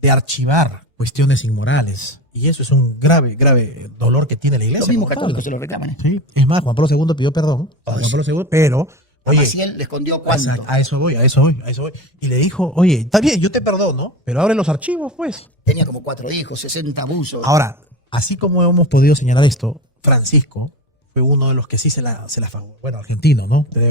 de archivar cuestiones inmorales. Y eso es un grave, grave dolor que tiene la Iglesia. Los mismos como tal. católicos se lo reclaman. Sí, es más, Juan Pablo II pidió perdón. Ay, Juan Pablo II, pero, oye, Maciel le escondió cuánto. a eso voy, a eso voy, a eso voy. Y le dijo, oye, está bien, yo te perdono, pero abre los archivos, pues. Tenía como 4 hijos, 60 abusos. Ahora, así como hemos podido señalar esto, Francisco fue uno de los que sí se la fagó. Bueno, argentino, ¿no? Te debe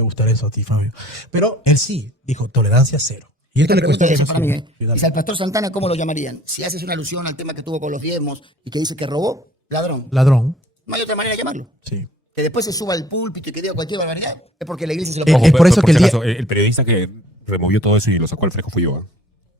gustar eso a ti, Fabio. Pero él sí dijo tolerancia cero. Y esto Te le pregunto cuesta eso para mí, ¿eh? Sí, dale. Dice al pastor Santana, ¿cómo lo llamarían? Si haces una alusión al tema que tuvo con los diezmos y que dice que robó, ladrón. Ladrón, No hay otra manera de llamarlo. sí. Que después se suba al púlpito y que diga cualquier barbaridad, es porque la iglesia se lo Es pone. por eso que si el día- acaso, el periodista que removió todo eso y lo sacó al fresco fui yo, ¿eh?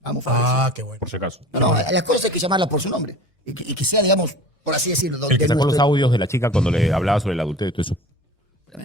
Vamos, Fabricio. Ah, qué bueno. Por si acaso. No, a las cosas hay que llamarlas por su nombre. Y que sea, digamos, por así decirlo. El que de sacó los nuestro- audios de la chica cuando le hablaba sobre el adulterio y todo eso.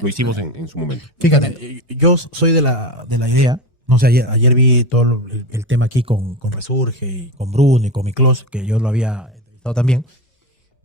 Lo hicimos en su momento. Fíjate, yo soy de la idea, no sé, ayer vi todo el tema aquí con Resurge, y con Bruno y con Miklos, que yo lo había entrevistado también,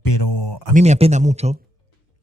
pero a mí me apena mucho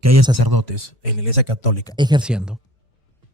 que haya sacerdotes en la Iglesia Católica ejerciendo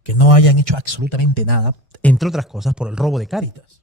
que no hayan hecho absolutamente nada, entre otras cosas por el robo de Cáritas.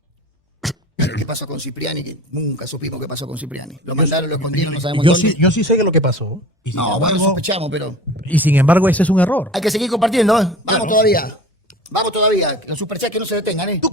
¿Qué pasó con Cipriani? Que nunca supimos qué pasó con Cipriani. Lo mandaron, lo escondieron, no sabemos Yo dónde. sí, yo sí sé que lo que pasó, y sin, No, bueno, embargo, sospechamos, pero ese es un error. hay que seguir compartiendo, ¿eh? Vamos Claro. todavía. Vamos todavía. Los superchats que no se detengan, ¿eh? ¿Tú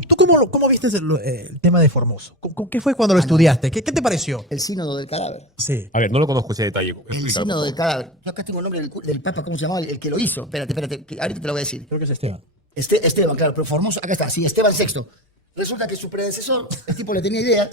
cómo viste el tema de Formoso? ¿Qué fue cuando lo estudiaste? ¿Qué te pareció? El sínodo del cadáver. Sí. A ver, no lo conozco ese detalle. El Explícalo, sínodo por del favor. cadáver. Yo acá tengo el nombre del Papa, ¿cómo se llamaba? El que lo hizo. Espérate, que ahorita te lo voy a decir. Creo que es Esteban. Esteban, claro, pero Formoso, acá está, sí, Esteban VI. Resulta que su predecesor, el tipo le tenía idea,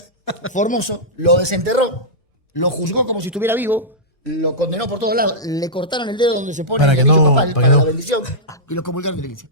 Formoso, lo desenterró, lo juzgó como si estuviera vivo, lo condenó por todos lados, le cortaron el dedo donde se pone Para el que anillo no- papal para que para no- la bendición y lo comulgaron de la iglesia.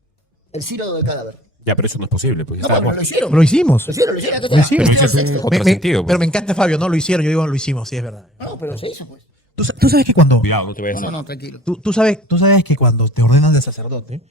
El sínodo del cadáver. Ya, pero eso no es posible. Pues, ya No, bueno, estábamos- lo hicieron. Lo hicimos. Lo hicieron, acá está. Lo hicimos. Pero Esteban dices, VI. contrasentido, pues. Pero me encanta, Fabio, no lo hicieron, yo digo lo hicimos, sí, es verdad. No, pero se hizo, pues. Tú sabes que cuando Cuidado, no te vayas a... No, tranquilo. tú sabes que cuando te ordenan de sacerdote,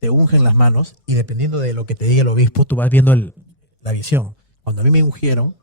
te ungen las manos y dependiendo de lo que te diga el obispo, tú vas viendo la visión. Cuando a mí me ungieron,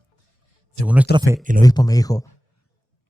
según nuestra fe, el obispo me dijo,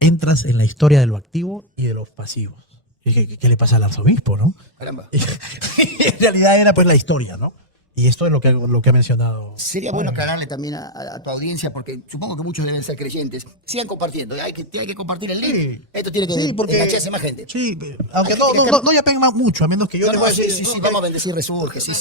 entras en la historia de lo activo y de los pasivos. ¿Qué le pasa al arzobispo, no? Caramba. En realidad era pues la historia, ¿no? Y esto es lo que ha mencionado. Sería bueno aclararle también a tu audiencia, porque supongo que muchos deben ser creyentes. Sigan compartiendo, hay que compartir el link. Sí. Esto tiene que engancharse más gente. Sí, aunque no ya peguen mucho, a menos que yo No, les no, voy a decir. sí, vamos a bendecir Resurge, sí,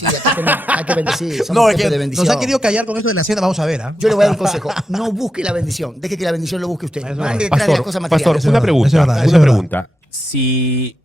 hay que bendecir, somos No, es gente que de bendición. nos han querido callar con esto de la cena, vamos a ver, ¿ah? Yo le voy a dar un consejo, no busque la bendición, deje que la bendición lo busque usted. Eso No es ande verdad. detrás de las cosas Pastor, materiales. Eso es una verdad, pregunta. eso es verdad, eso Una es verdad. pregunta. Si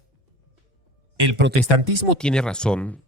el protestantismo tiene razón,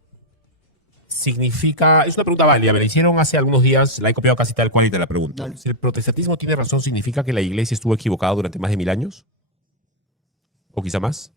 significa. Es una pregunta válida, me la hicieron hace algunos días, la he copiado casi tal cual y te la pregunto. Dale. Si el protestantismo tiene razón, ¿significa que la iglesia estuvo equivocada durante más de 1000 años? ¿O quizá más?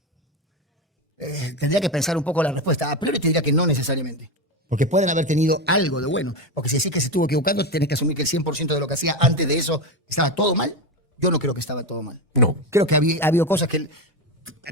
Tendría que pensar un poco la respuesta. A priori te diría que no necesariamente. Porque pueden haber tenido algo de bueno. Porque si decís que se estuvo equivocando, tenés que asumir que el 100% de lo que hacía antes de eso estaba todo mal. Yo no creo que estaba todo mal. No. Creo que ha habido cosas que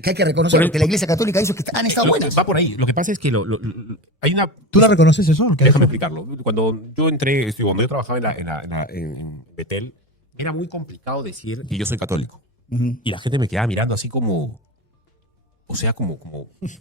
hay que reconocer. Pero- Que la Iglesia Católica hizo que han estado buenas. Va por ahí. Lo que pasa es que hay una. ¿Tú la reconoces eso? Déjame explicarlo. Cuando yo entré, cuando yo trabajaba en Betel, era muy complicado decir que yo soy católico. Ujú. Y la gente me quedaba mirando así como. O sea, como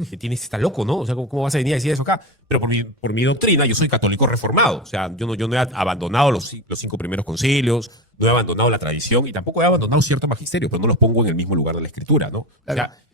que tienes, está loco, ¿no? O sea, ¿cómo vas a venir a decir eso acá? Pero por mi doctrina, yo soy católico reformado. O sea, yo no he abandonado los 5 primeros concilios, no he abandonado la tradición y tampoco he abandonado cierto magisterio, pero no los pongo en el mismo lugar de la escritura, ¿no? Claro. O sea,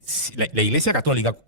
si la iglesia católica.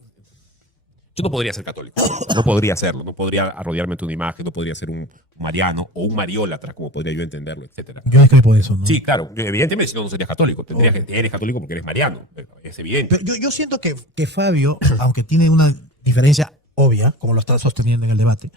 Yo no podría ser católico, no podría serlo, no podría arrodillarme ante una imagen, no podría ser un mariano o un mariólatra, como podría yo entenderlo, etcétera. Yo discrepo de eso, ¿no? Sí, claro, evidentemente si no, no serías católico, tendrías que eres católico porque eres mariano, es evidente. Pero yo siento que Fabio, aunque tiene una diferencia obvia, como lo está sosteniendo en el debate,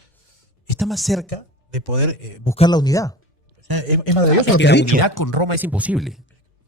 está más cerca de poder buscar la unidad. O sea, es maravilloso lo Porque que ha la dicho. unidad con Roma es imposible,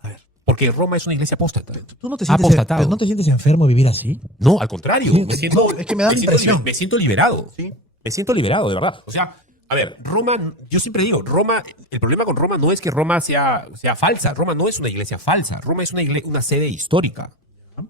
A ver, porque Roma es una iglesia apóstata. ¿tú no te Apostatado. sientes, ¿no te sientes enfermo vivir así? No, al contrario, Sí, me siento, no, es que me da la siento- impresión. me siento liberado. Sí. Me siento liberado, de verdad. O sea, a ver, Roma, yo siempre digo, Roma, el problema con Roma no es que Roma sea falsa. Roma no es una iglesia falsa. Roma es una sede histórica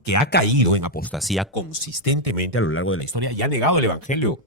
que ha caído en apostasía consistentemente a lo largo de la historia y ha negado el evangelio.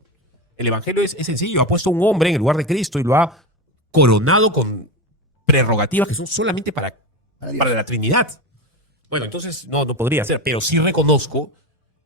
El evangelio es sencillo. Ha puesto a un hombre en el lugar de Cristo y lo ha coronado con prerrogativas que son solamente para la Trinidad. Bueno, entonces no podría ser, pero sí reconozco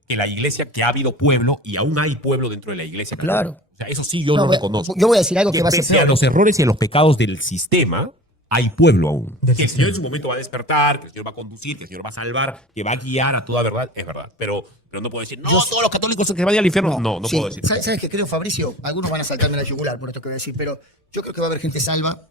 que la iglesia, que ha habido pueblo y aún hay pueblo dentro de la iglesia. Claro. O sea, eso sí yo No, lo reconozco. Yo voy a decir algo que Que va a ser pese a peor. los errores y a los pecados del sistema, hay pueblo aún. Del Que el sistema. Señor en su momento va a despertar, que el Señor va a conducir, que el Señor va a salvar, que va a guiar a toda verdad, es verdad. Pero no puedo decir, no, todos los católicos son que van al infierno. No Sí, puedo decir. ¿Sabes qué creo, Fabricio? Algunos van a saltarme la yugular por esto que voy a decir, pero yo creo que va a haber gente salva.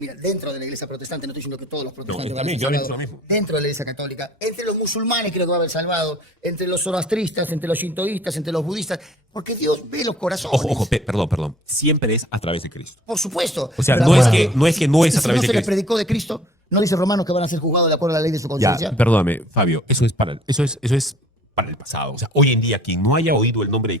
Mira, dentro de la iglesia protestante, no estoy diciendo que todos los protestantes yo van a también, ser yo salvados. lo mismo. Dentro de la iglesia católica, entre los musulmanes creo que va a haber salvado, entre los zoroastristas, entre los shintoístas, entre los budistas, porque Dios ve los corazones. Ojo, perdón. Siempre es a través de Cristo. Por supuesto. O sea, Pero no es acuérdate, que no es a si través no de se les Cristo. predicó de Cristo, no dice Romanos que van a ser juzgados de acuerdo a la ley de su conciencia. Ya, perdóname, Fabio, eso es para el pasado. O sea, hoy en día, quien no haya oído el nombre de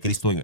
Cristo en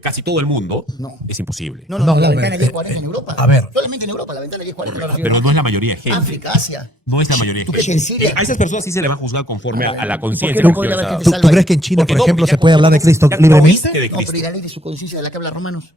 casi todo el mundo, No. es imposible. No, No, la no, ventana pero, 1040 en Europa. a ver. Solamente en Europa, la ventana 1040 Pero no es la mayoría de gente. África, Asia. No es la mayoría de ¿Tú crees gente. que en Siria? A esas personas sí se le va a juzgar conforme a la ¿Y por qué conciencia. no que puede Dios haber ha gente dado. ¿Tú crees que en China, ¿Por qué por no? ejemplo, Porque se ya puede hablar de Cristo ya libremente? oíste de No, pero ¿y Cristo. la ley de su conciencia de la que habla Romanos?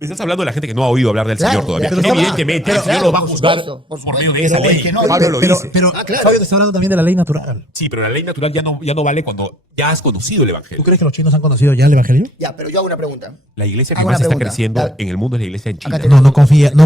Estás hablando de la gente que no ha oído hablar del Claro, Señor todavía. pero Evidentemente, pero el Señor claro, lo va a por juzgar supuesto, por por medio de supuesto. esa Pero ley. el que no- Pablo lo dice. Pero claro. Fabio te está hablando también de la ley natural. Sí, pero la ley natural ya no vale cuando ya has conocido el ¿Tú Evangelio. crees que los chinos han conocido ya el evangelio? Ya, pero yo hago una pregunta. La iglesia que Hago más una está pregunta. creciendo Ya. en el mundo es la iglesia en China. Acá te- No No,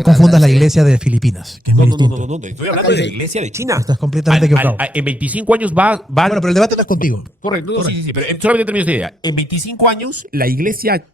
confundas la sí. iglesia de Filipinas, que es muy distinto. No. Estoy hablando Acá de la dice- iglesia de China. Estás completamente equivocado. En 25 años va Bueno, pero el debate no es contigo. Correcto, no, sí, pero solamente termino esta idea. En 25 años, la iglesia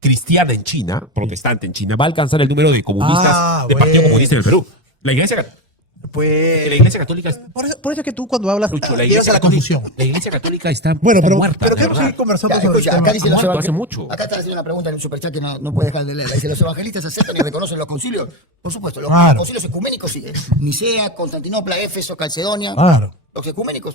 cristiana en China, protestante en China, va a alcanzar el número de comunistas, Ah, de Partido bueno. Comunista en el Perú. La iglesia católica es... Por eso es que tú cuando hablas Lucho, llegas a la confusión. La iglesia católica está, Bueno, está pero muerta, quiero de seguir verdad. conversando Ya, sobre escucha, el tema. acá dice Ha los muerto evangel- hace mucho. Acá está haciendo una pregunta en el superchat que no puede dejar de leer. Dice, ¿los evangelistas aceptan y reconocen los concilios? Por supuesto, los Claro. concilios ecuménicos sí. Nicea, Constantinopla, Éfeso, Calcedonia. Claro. Los ecuménicos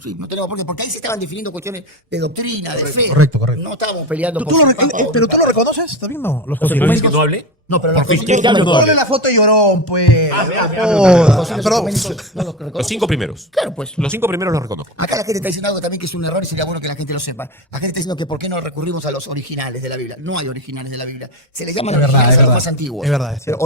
sí, no tenemos por qué, porque ahí se estaban definiendo cuestiones de doctrina, de fe. Correcto. No estábamos peleando Pero tú lo si papa o no reconoces, ¿está bien? No, los ¿Los concilios. que no hable? No, pero Por los fiscalidad no Ponle hable. la foto de Llorón, pues. los reconozco. Los 5 primeros. Claro, pues. Los 5 primeros los reconozco. Acá la gente está diciendo algo también que es un error y sería bueno que la gente lo sepa. La gente está diciendo que por qué no recurrimos a los originales de la Biblia. No hay originales de la Biblia. Se les llaman Es verdad, originales es a los verdad. más antiguos. Es verdad, es Pero cierto.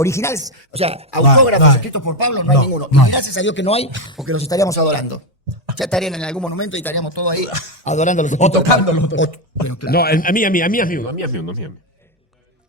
originales, o sea, autógrafos no hay. escritos por Pablo no hay No, ninguno. no Y hay. gracias a Dios que no hay, porque los estaríamos adorando. Ya estarían en algún monumento y estaríamos todos ahí adorando los O tocándolos. Bueno, claro. No, a mí no.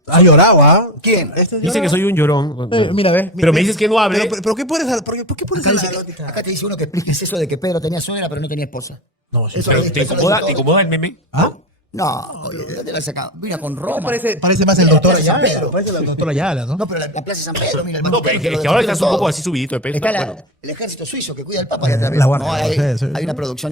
Ha llorado, ¿ah? ¿Quién? Este Dice que soy un llorón. Mira, ve. Pero me dices que no hable. Pero ¿qué puedes hacer? ¿Por qué puedes Acá, hacer dice- la acá te dice uno que expliques eso de que Pedro tenía suegra pero no tenía esposa. No, sí. Eso Pero lo- ¿te eso lo incomoda, dice te todo. incomoda el meme? ¿Ah? No, oye, ¿de dónde la has sacado? Mira con Roma. Parece más el Mira, doctor Plaza San Ayala. Pedro. Parece el doctor Ayala, ¿no? No, pero la Plaza San Pedro, mira, el No, Vaticano, pero lo que ahora defendieron estás un poco todo. así subidito de peso. Está Bueno. el ejército suizo que cuida al Papa. allá atrás. la guardia, No, hay, sí. hay una producción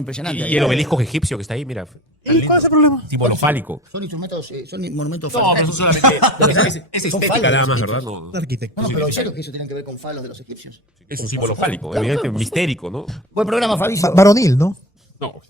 impresionante. Y el obelisco egipcio que está ahí, mira. ¿Y cuál es el problema? Símbolo fálico. Son instrumentos, son monumentos No, pero eso solamente. Es Son estética falos nada los más, egipcios. ¿verdad? No, Arquitecto. No, pero en serio que eso tiene que ver con falos de los egipcios. es un símbolo fálico, evidente, mistérico, ¿no? Buen programa, Fabricio. Varonil, ¿no? No.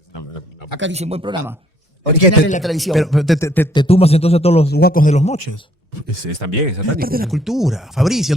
Acá dicen buen programa. ¿Qué Original en la tradición. Pero te tumbas entonces a todos los huacos de los moches. Es también, es Es parte satánico. de la cultura. Fabricio,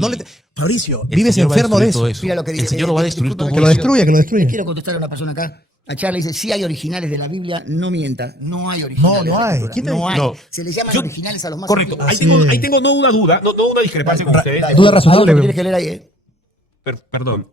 Fabricio, El vives Señor va a enfermo de destruir eso. todo Mira lo que dice. El Señor lo va a destruir Discúlpame todo. Que lo destruya, que lo destruya. Quiero contestar a una persona acá. A Charlie dice, si hay originales de la Biblia, no mienta. No hay originales. No de la hay. Escritura. ¿Quién te No dijo? hay. No. Se les llaman Yo- originales a los más Correcto. antiguos. Ahí tengo no una duda, no una discrepancia con ustedes. Duda razonable. Algo que tienes que leer ahí, Perdón,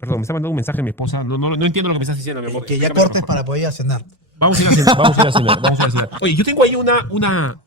perdón, me está mandando un mensaje mi esposa. No entiendo lo que me estás diciendo, mi amor. Que ya Explícame, cortes por favor. para poder ir a cenar. Vamos a ir a cenar. Oye, yo tengo ahí una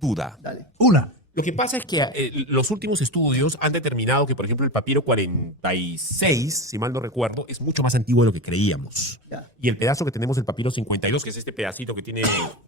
duda. Dale. Una. Lo que pasa es que los últimos estudios han determinado que, por ejemplo, el papiro 46, si mal no recuerdo, es mucho más antiguo de lo que creíamos. Ya. Y el pedazo que tenemos del papiro 52, que es este pedacito que tiene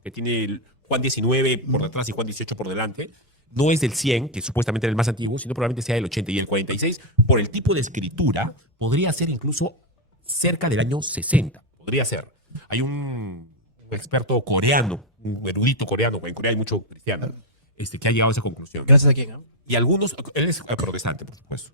el Juan 19 por detrás y Juan 18 por delante, no es del 100, que supuestamente era el más antiguo, sino probablemente sea del 80. Y el 46, por el tipo de escritura, podría ser incluso cerca del año 60. Podría ser. Hay un experto coreano, un erudito coreano, en Corea hay mucho cristiano, que ha llegado a esa conclusión. Gracias a quién. ¿Ah? Y algunos, él es protestante, por supuesto.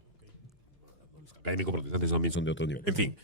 Los académicos protestantes también son de otro nivel. En fin,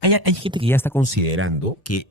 hay gente que ya está considerando que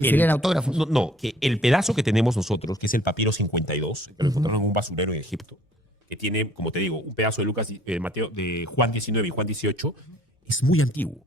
Que querían autógrafos. no, que el pedazo que tenemos nosotros, que es el papiro 52, que lo encontraron en un basurero en Egipto, que tiene, como te digo, un pedazo de Lucas, Mateo, de Juan 19 y Juan 18, es muy antiguo.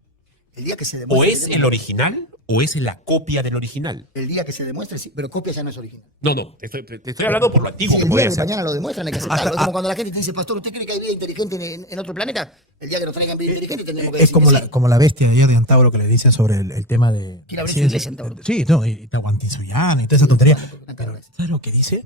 El día que se O demuestre. es el original o es la copia del original. El día que se demuestre, sí, pero copia ya no es original. No, te estoy hablando por lo Si antiguo el que día podría de ser. mañana lo demuestran, hay que aceptarlo. Es como cuando la gente te dice, pastor, ¿usted cree que hay vida inteligente en otro planeta? El día que nos traigan vida inteligente tendremos que Es decir como que sí. como la bestia de ayer de Antauro que le dicen sobre el tema de. Quiere abrir sí, su iglesia, Antauro. Sí, no, y Tahuantinsuyan y toda esa tontería. Una Pero, cabeza. ¿sabes lo que dice?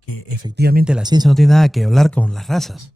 Que efectivamente la ciencia no tiene nada que hablar con las razas.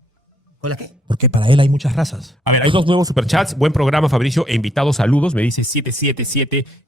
¿Con la qué? Porque para él hay muchas razas. A ver, hay dos nuevos superchats. Buen programa, Fabricio. E invitados, saludos. Me dice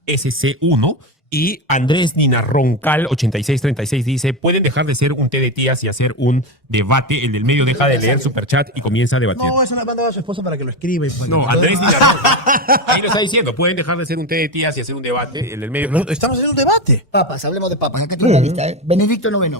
777SC1. Y Andrés Nina Roncal, 8636, dice: pueden dejar de ser un té de tías y hacer un debate. El del medio deja de leer superchat y comienza a debatir. No, eso le ha mandado a su esposa para que lo escriba. Y pues, No, Andrés Nina Roncal. Ahí lo está diciendo. Pueden dejar de ser un té de tías y hacer un debate. El del medio. Pero estamos haciendo un debate. Papas, hablemos de papas. Acá tengo una lista, ¿eh? Benedicto IX.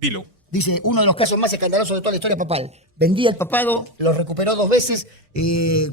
Dilo. Dice, uno de los casos más escandalosos de toda la historia papal. Vendía el papado, lo recuperó 2 veces,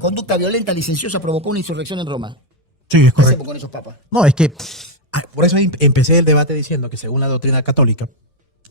conducta violenta, licenciosa, provocó una insurrección en Roma. Sí, es ¿Qué correcto. hacemos con esos papas? No, es que por eso empecé el debate diciendo que según la doctrina católica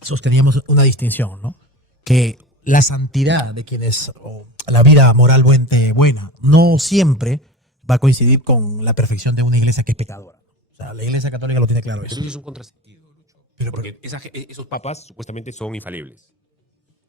sosteníamos una distinción, ¿no? Que la santidad de quienes, o la vida moral buena, no siempre va a coincidir con la perfección de una iglesia que es pecadora. O sea, la iglesia católica lo tiene claro Pero eso. eso es un contrasentido, Lucho. Pero- Porque esos papas supuestamente son infalibles.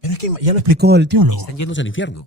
Pero es que ya lo explicó el teólogo. Están yéndose al infierno.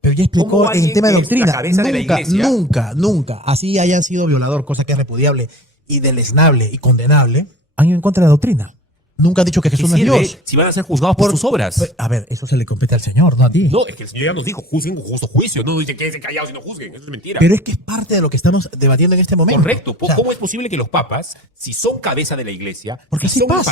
Pero ya explicó ¿Cómo en alguien tema de que es la doctrina. cabeza de la iglesia? Nunca, así hayan sido violador, cosa que es repudiable y deleznable y condenable, han ido en contra de la doctrina. Nunca han dicho que ¿Qué Jesús no es sirve Dios. si van a ser juzgados por sus obras? A ver, eso se le compete al Señor, no a ti. No, es que el Señor ya nos dijo, juzguen con justo juicio. No dice quédense callados y no juzguen. Eso es mentira. Pero es que es parte de lo que estamos debatiendo en este momento. Correcto. O sea, ¿Cómo es posible que los papas, si son cabeza de la iglesia, Porque si así son pasa.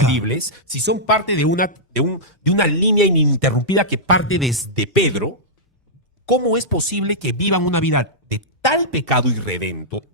infalibles, si son parte de una línea ininterrumpida que parte desde Pedro, cómo es posible que vivan una vida de tal pecado irredento,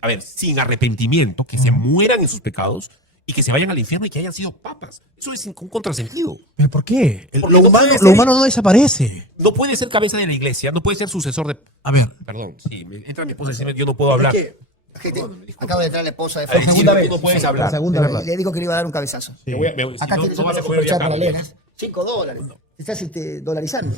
a ver, sin arrepentimiento, que se mueran en sus pecados y que se vayan al infierno y que hayan sido papas? Eso es un contrasentido. ¿Pero por qué? Porque Lo no humano, puede lo ser- humano no desaparece. No puede ser cabeza de la iglesia, no puede ser sucesor de... A ver, Perdón, sí, entra mi esposa y dice, yo no puedo hablar. es que Gente, acaba de entrar la esposa de A ver, Fabio. segunda vez, tú no puedes hablar. Segunda Le, vez. le digo que le iba a dar un cabezazo. Si Acá no, tienes no un vas a poder superchat viajar. paralelas. $5. Te estás dolarizando.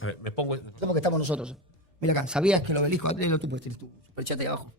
A ver, me pongo. ¿Cómo que estamos nosotros? Mira acá, ¿sabías que el obelisco, léelo tú, pues tienes tu superchat ahí abajo?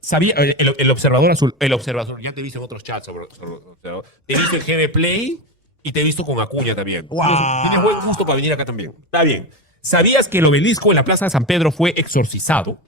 Sabía, el observador azul, el observador, ya te he visto en otros chats observador. Te he visto en GB Play y te he visto con Acuña también. Wow. Tienes buen gusto para venir acá también. Está bien. ¿Sabías que el obelisco en la Plaza de San Pedro fue exorcizado?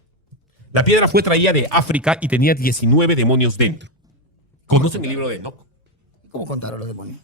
La piedra fue traída de África y tenía 19 demonios dentro. ¿Conocen el libro de Enoch? ¿Cómo contaron los demonios?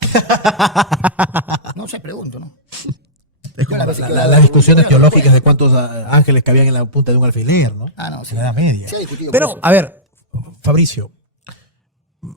No sé, pregunto, ¿no? Es como Yo la vez que las discusiones yo- teológicas de cuántos ángeles cabían en la punta de un alfiler, ¿no? Ah, no, sí. En la Edad Media. Se ha discutido por Pero, eso. a ver, Fabricio,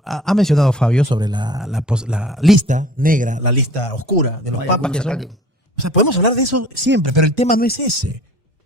ha mencionado Fabio sobre la lista negra, la lista oscura de los Vaya, papas que son. sacate. O sea, podemos hablar de eso siempre, pero el tema no es ese.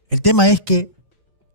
El tema es que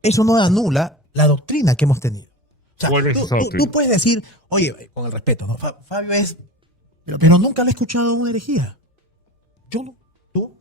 eso no anula la doctrina que hemos tenido. O sea, ¿Cuál es esa tú doctrina? puedes decir, oye, con el respeto, ¿no? Fabio es. Pero nunca le he escuchado una herejía. Yo no. ¿Tú?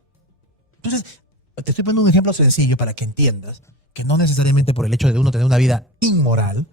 Entonces, te estoy poniendo un ejemplo sencillo para que entiendas que no necesariamente por el hecho de uno tener una vida inmoral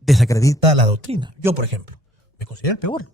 desacredita la doctrina. Yo, por ejemplo, me considero el peor.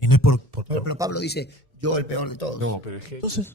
Y no es por Pero Pablo dice, yo el peor de todos. No, pero es que. Entonces,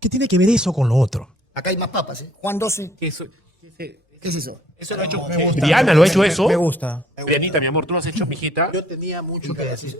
¿qué tiene que ver eso con lo otro? Acá hay más papas, ¿eh? Juan 12, Eso, ¿qué es eso? eso lo ha hecho. Me gusta. Diana lo ha hecho eso. Me gusta. Dianita, mi amor, tú lo has hecho, mijita. Yo tenía mucho que decir.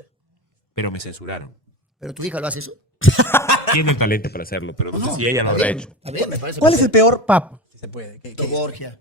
Pero me censuraron. Pero tu hija lo hace eso. Tiene el talento para hacerlo, pero no sé si ella no lo ha hecho. Está bien, me parece. ¿Cuál es el peor papa? Si se puede. Los Borgia.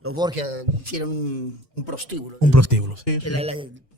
Los Borgia hicieron un prostíbulo. Un prostíbulo. Sí, sí.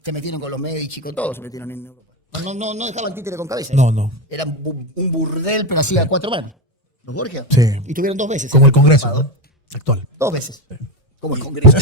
Se metieron con los Medici, con todos se metieron en Europa. No dejaban títere con cabeza. No, no. Era un burdel, pero hacía 4 manos. Los Borgia. Sí. Y tuvieron 2 veces. Como el Congreso, Papado. ¿no? Actual. 2 veces. Como el Congreso.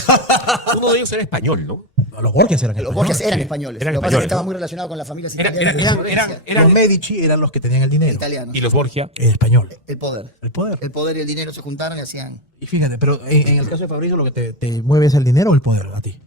Uno de ellos era español, ¿no? No, los Borgias eran Los españoles. Borgia eran Sí, españoles. eran Lo que pasa es que españoles, estaba ¿no? muy relacionado con las familias Era- italianas. era- de influencia. eran- Los Medici eran los que tenían el dinero. Italianos. Y los Borgia. El español. El poder. El poder. El poder y el dinero se juntaron y hacían. Y fíjate, pero en el caso de Fabricio, lo que te mueve es el dinero o el poder a ti.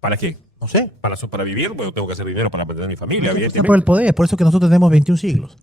¿Para qué? No sé. Para vivir, pues tengo que hacer dinero para mantener a mi familia, Está evidentemente. por el poder, por eso que nosotros tenemos 21 siglos.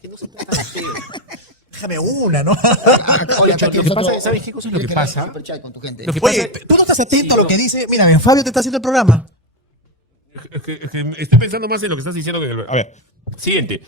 Que no se trata de usted. Déjame una, ¿no? Oye, lo que pasa, ¿sabes qué cosa es lo que pasa? Superchat con tu gente. Lo que Oye, pasa- tú no estás atento Sí, a lo no. que dice. Mira, bien, Fabio te está haciendo el programa. Es que estoy pensando más en lo que estás diciendo que en el- A ver, siguiente.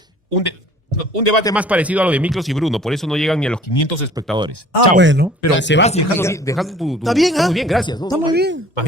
Un debate más parecido a lo de Miklos y Bruno, por eso no llegan ni a los 500 espectadores. Ah, Chao. bueno. Pero se va dejando, Mira, dejando tu. Está bien, ¿ah? Muy bien, gracias. ¿no? Está muy bien. Más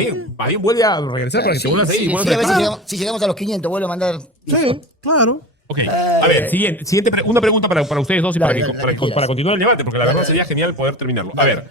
bien vuelve a regresar para que te vuelvas a ir. y vuelvas Sí, a a ver estar. si llegamos a los 500, vuelve a mandar. Sí, claro. Ok, a ver, una pregunta para ustedes dos y Dale, para, dale, que- dale, para, quieras. para continuar el debate, porque la verdad Dale, sería genial poder terminarlo. A ver,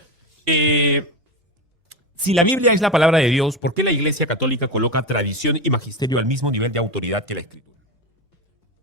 si la Biblia es la palabra de Dios, ¿por qué la Iglesia Católica coloca tradición y magisterio al mismo nivel de autoridad que la Escritura?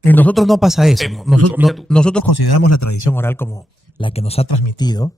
En nosotros no pasa eso. Lucho, comienza tú. Nosotros consideramos la tradición oral como la que nos ha transmitido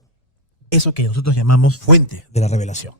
eso que nosotros llamamos fuente de la revelación.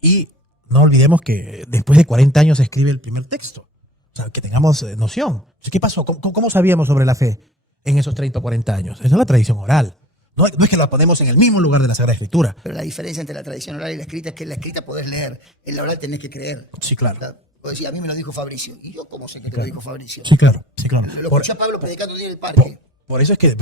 Y no olvidemos que después de 40 años se escribe el primer texto. O sea, que tengamos noción. ¿Qué pasó? ¿Cómo sabíamos sobre la fe en esos 30 o 40 años? Esa es la tradición oral. No es que la ponemos en el mismo lugar de la Sagrada Escritura. Pero la diferencia entre la tradición oral y la escrita es que en la escrita podés leer, en la oral tenés que creer. Sí, claro. O sea, vos decís, a mí me lo dijo Fabricio. ¿Y yo cómo sé que te lo dijo Fabricio? Sí, claro. Sí, claro. Lo Por, escuché a Pablo predicando en el parque. por eso es que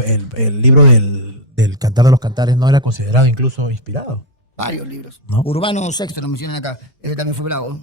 el libro del Cantar de los Cantares no era considerado incluso inspirado. Varios libros. ¿No? Urbano VI nos mencionan acá. Ese también fue bravo.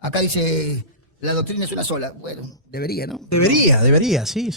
Acá dice, la doctrina es una sola. Bueno, debería, ¿no? Debería, sí.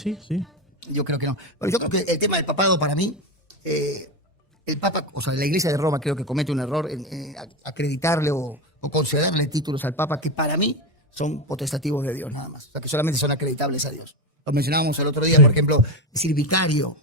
Yo creo que no. Pero yo creo que el tema del papado para mí, el Papa, o sea, la Iglesia de Roma creo que comete un error en acreditarle o concederle títulos al Papa que para mí son potestativos de Dios nada más. O sea, que solamente son acreditables a Dios. Lo mencionábamos el otro día, por ejemplo, decir vicario,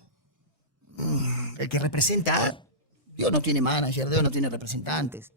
el que representa, Dios no tiene manager, Dios no tiene representantes.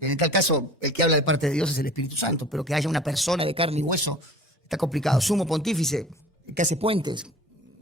En tal caso, el que habla de parte de Dios es el Espíritu Santo, pero que haya una persona de carne y hueso está complicado. Sumo pontífice, el que hace puentes,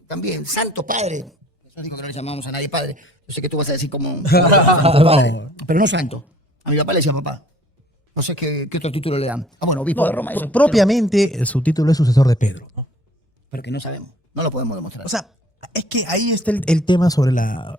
también. Santo Padre, yo digo que no le llamamos a nadie padre. Yo sé que tú vas a decir como Santo Padre, pero no santo. A mi papá le decía papá. No sé qué otro título le dan. Ah, bueno, obispo de Roma. eso, Propiamente su título es sucesor de Pedro, ¿no? pero que no sabemos. No lo podemos demostrar. O sea, es que ahí está el tema sobre la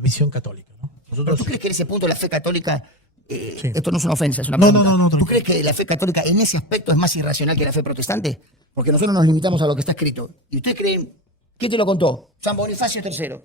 visión católica, ¿no? ¿Pero Nosotros, tú crees que en ese punto la fe católica, Sí. esto no es una ofensa, es una No, pregunta. no, ¿Tú tranquilo. crees que la fe católica en ese aspecto es más irracional que la fe protestante? Porque nosotros nos limitamos a lo que está escrito. ¿Y ustedes creen? ¿Quién te lo contó? San Bonifacio III.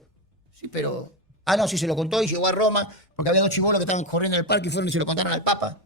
Sí, pero Ah, no, si se lo contó y llegó a Roma, porque había 2 chibolos que estaban corriendo en el parque y fueron y se lo contaron al Papa.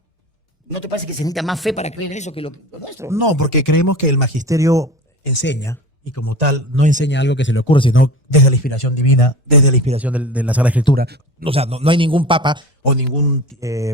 ¿No te parece que se necesita más fe para creer en eso que lo nuestro? No, porque creemos que el magisterio enseña, y como tal, no enseña algo que se le ocurre, sino desde la inspiración divina, desde la inspiración de la Sagrada Escritura. O sea, no hay ningún papa o ningún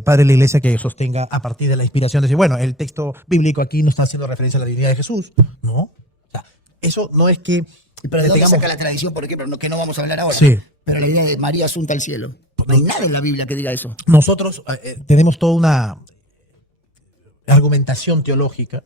padre de la iglesia que sostenga a partir de la inspiración, de decir, bueno, el texto bíblico aquí no está haciendo referencia a la divinidad de Jesús. No. O sea, eso no es que... Pero ¿de dónde saca la tradición, por ejemplo? Que no vamos a hablar ahora. Sí. Pero la idea de María asunta al cielo. No hay nada en la Biblia que diga eso. Nosotros tenemos toda una argumentación teológica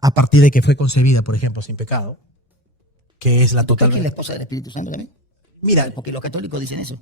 a partir de que fue concebida, por ejemplo, sin pecado, que es la ¿Tú crees total... que es la esposa del Espíritu Santo también? Mira, Porque los católicos dicen eso.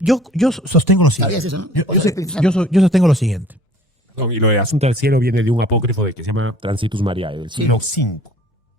yo sostengo lo siguiente. ¿Sabías eso, no? Yo sostengo lo siguiente. No, y lo de Asunto al Cielo viene de un apócrifo de que se llama Transitus Mariae, del siglo V.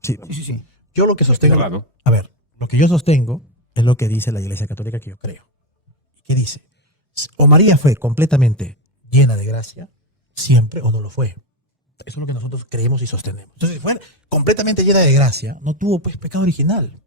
Sí. Sí. Yo lo que sostengo... verdad, ¿no? A ver, lo que yo sostengo es lo que dice la Iglesia Católica que yo creo. ¿Qué dice? O María fue completamente llena de gracia, siempre, o no lo fue. Eso es lo que nosotros creemos y sostenemos. Entonces, si fue completamente llena de gracia, no tuvo pues pecado original.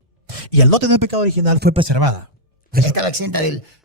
Y al no tener pecado original fue preservada. Estaba exenta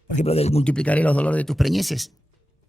por ejemplo, del multiplicaré los dolores de tus preñeces,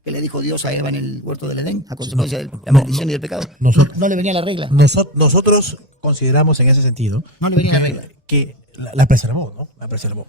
que le dijo Dios a Eva en el huerto del Edén, a consecuencia de la maldición y del pecado. No le venía la regla. Nosotros consideramos en ese sentido No le venía la regla. que la preservó, ¿no? La preservó.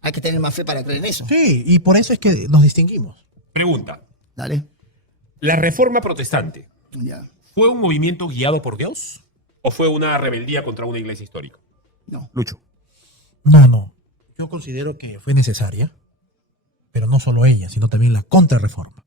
Hay que tener más fe para creer en eso. Sí, y por eso es que nos distinguimos. Pregunta. Dale. ¿La Reforma Protestante Ya. fue un movimiento guiado por Dios o fue una rebeldía contra una iglesia histórica? No. Lucho. No. Yo considero que fue necesaria, pero no solo ella, sino también la contrarreforma,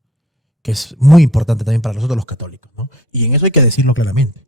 que es muy importante también para nosotros los católicos, ¿no? Y en eso hay que decirlo claramente.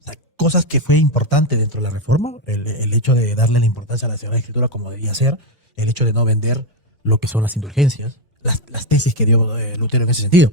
O sea, cosas que fue importante dentro de la reforma, el hecho de darle la importancia a la Sagrada Escritura como debía ser, el hecho de no vender lo que son las indulgencias, las tesis que dio Lutero en ese sentido.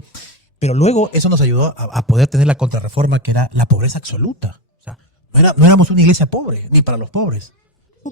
Pero luego eso nos ayudó a poder tener la contrarreforma, que era la pobreza absoluta. O sea, no éramos una iglesia pobre, ni para los pobres.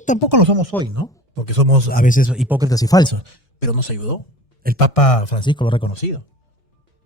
Tampoco lo somos hoy, ¿no? Porque somos a veces hipócritas y falsos. Pero nos ayudó. El Papa Francisco lo ha reconocido.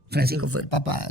Francisco fue el Papa.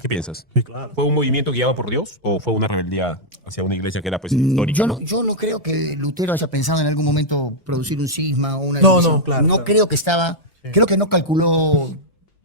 ¿Qué piensas? Sí, claro. ¿Fue un movimiento guiado por Dios o fue una rebeldía hacia una iglesia que era pues histórica? Yo no creo que Lutero haya pensado en algún momento producir un cisma o una No, división. no, claro, claro. Creo que estaba, creo que no calculó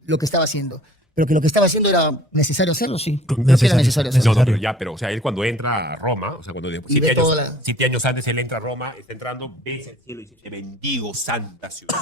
lo que estaba haciendo. Pero que lo que estaba haciendo era necesario hacerlo, sí. Creo que era necesario hacerlo. No, pero o sea, él cuando entra a Roma, o sea, cuando Y ve toda la- 7 años antes él entra a Roma, está entrando, ve el cielo y dice, bendigo santa ciudad.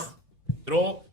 Entró,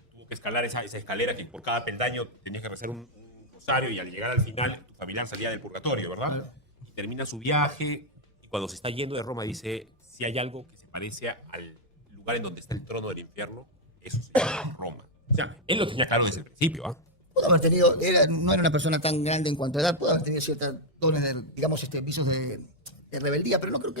tuvo que escalar esa escalera que por cada peldaño tenías que rezar un rosario y al llegar al final tu familiar salía del purgatorio, ¿verdad? Claro. Y termina su viaje y cuando se está yendo de Roma dice, si hay algo que se parece al lugar en donde está el trono del infierno, eso se llama Roma. O sea, él lo tenía claro desde el principio, ¿ah? Pudo haber tenido, no era una persona tan grande en cuanto a edad, pudo haber tenido ciertas dones, digamos, visos de rebeldía, pero no creo que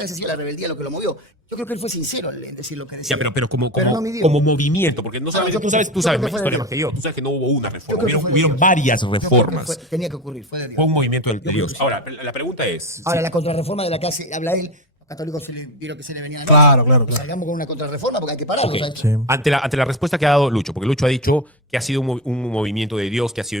haya sido la rebeldía lo que lo movió. Yo creo que él fue sincero en decir lo que decía. Ya, pero como no midió. como movimiento, porque no solamente, yo tú sabes creo que más fue historia de más que yo, tú sabes que no hubo una Yo reforma, creo que fue de hubieron Dios. varias Yo creo que reformas. tenía que ocurrir, fue de Dios. Fue un movimiento de creo Dios. que sí. Ahora, la pregunta es, Ahora, la contrarreforma de la que habla él, los católicos vieron que se le venía a Claro. Salgamos con una contrarreforma porque hay que pararlo. Ok. ¿sabes? Sí. ante la respuesta que ha dado Lucho, porque Lucho ha dicho que ha sido un movimiento de Dios que ha sido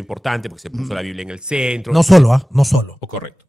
importante porque se puso la Biblia en el centro. No solo, no solo. Correcto.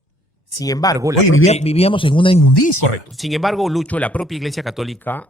Sin embargo, Oye, vivíamos en una inmundicia. Correcto. Sin embargo, Lucho, la propia Iglesia Católica,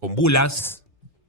con bulas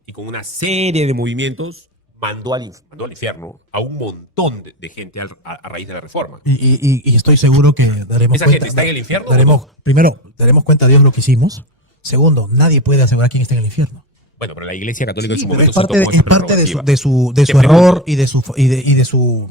y con una serie de movimientos, mandó al infierno a un montón de gente a raíz de la reforma. Y estoy seguro que daremos ¿Esa cuenta. gente está en el infierno Primero, daremos cuenta a Dios lo que hicimos. Segundo, nadie puede asegurar quién está en el infierno. Bueno, pero la Iglesia Católica en su Pero momento es parte, se tomó esa es parte de prerrogativa. su Te error pregunto. y de su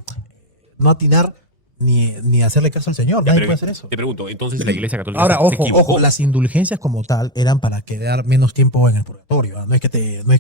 no atinar ni hacerle caso al Señor. Ya, Nadie pero puede hacer eso. Te pregunto, entonces la Iglesia Católica Ahora, se equivocó. ojo, las indulgencias como tal eran para quedar menos tiempo en el purgatorio. ¿Ah? No es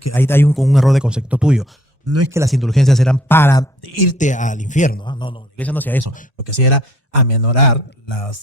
que hay un error de concepto tuyo. No es que las indulgencias eran para irte al infierno. ¿Ah? No, la iglesia no hacía eso. Lo que hacía era amenorar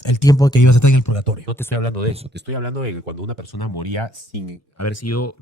el tiempo que ibas a estar en el purgatorio. No te estoy hablando de eso, te estoy hablando de que cuando una persona moría sin haber sido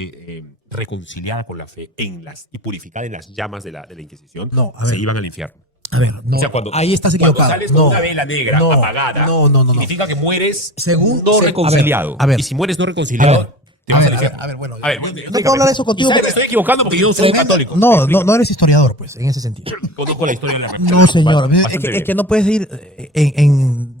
reconciliada con la fe y purificada en las llamas de la Inquisición, No, a se ver. iban al infierno. A ver, no, O sea, cuando, ahí estás cuando equivocado. sales con una vela negra apagada, No. significa que mueres Según- no se- reconciliado. a ver. Y si mueres no reconciliado, te vas al infierno. bueno. A ver, yo no explícame. puedo hablar de eso contigo Y sabes que porque- me estoy equivocando porque yo no soy un católico. No eres historiador, pues, en ese sentido. Conozco la historia de la reforma. No, señor. Bastante Es bien. que no puedes ir en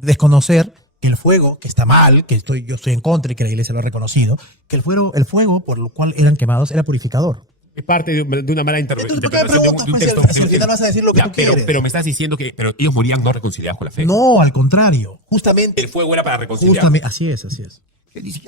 desconocer que el fuego, que está mal, que yo estoy en contra y que la iglesia lo ha reconocido, que el fuego por lo cual eran quemados era purificador. Es parte de una mala Entonces, ¿por qué me interpretación preguntas, de un pues, texto. si al final vas a decir lo que tú quieres? Pero me estás diciendo que ellos morían no reconciliados con la fe. No, al contrario. Justamente. El fuego era para reconciliar. Justamente. Así es, así es.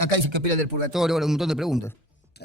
Acá dice que pila del purgatorio, ahora un montón de preguntas.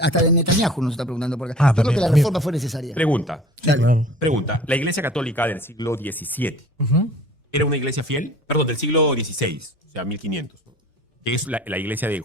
Hasta de Netanyahu nos está preguntando por acá. Ah, Yo creo también, que la también. reforma fue necesaria. Pregunta. Dale. Claro. Pregunta. La Iglesia Católica del siglo XVII Ujú. era una iglesia fiel, perdón, del siglo XVI, o sea, 1500, ¿no? Que es la iglesia de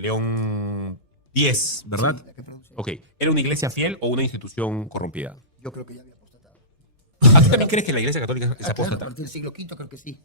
León X, ¿verdad? Sí, la que pronunció. Ok. ¿Era una iglesia fiel o una institución corrompida? Yo creo que ya había apostatado. ¿Ah, tú también crees que la iglesia católica es Claro, a apóstata? partir del siglo V creo que sí.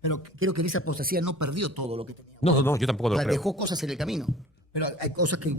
Pero creo que en esa apostasía no perdió todo lo que tenía. No, yo tampoco O lo sea, creo. dejó cosas en el camino. Pero hay cosas que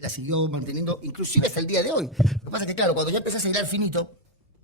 las siguió manteniendo, inclusive hasta el día de hoy. Lo que pasa es que, claro, cuando ya empezás a hilar finito,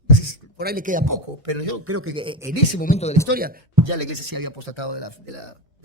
entonces, por ahí le queda poco. Pero yo creo que en ese momento de la historia, ya la iglesia sí había apostatado de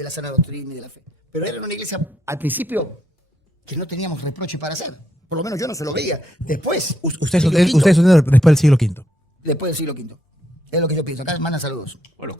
la sana doctrina y de la fe. Pero era una iglesia, al principio, que no teníamos reproche para hacer. Por lo menos yo no se lo veía. Después, Ustedes siglo V, después del siglo V. después del siglo V. Es lo que yo pienso. Acá mandan saludos. Bueno,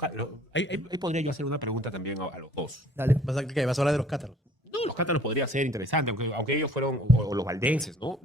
ahí podría yo hacer una pregunta también a los dos. Dale. ¿Vas a hablar de los cátaros? No, los cátaros podría ser interesante, aunque ellos fueron, o los valdenses, ¿no?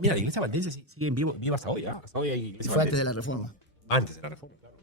Mira, la iglesia valdense sigue viva hasta hoy, ¿ah? Hasta hoy hay iglesia Fue antes valdense. de la reforma. Antes de la reforma, claro.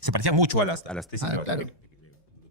Se parecían mucho a las tesis Ah, de claro.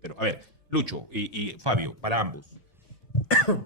Pero, a ver, Lucho y Fabio, para ambos.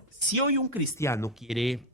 Si hoy un cristiano quiere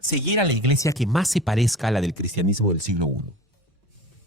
seguir a la iglesia que más se parezca a la del cristianismo del siglo I,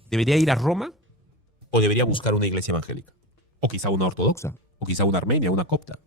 ¿debería ir a Roma o debería buscar una iglesia evangélica? O quizá una ortodoxa, o quizá una armenia, una copta.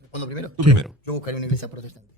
¿Respondo primero? Tú primero. Yo buscaría una iglesia protestante.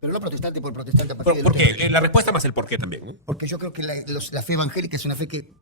Pero no protestante por protestante a partir de ¿Por Lutero. qué? La respuesta más el por qué también, ¿no? Porque yo creo que la fe evangélica es una fe que,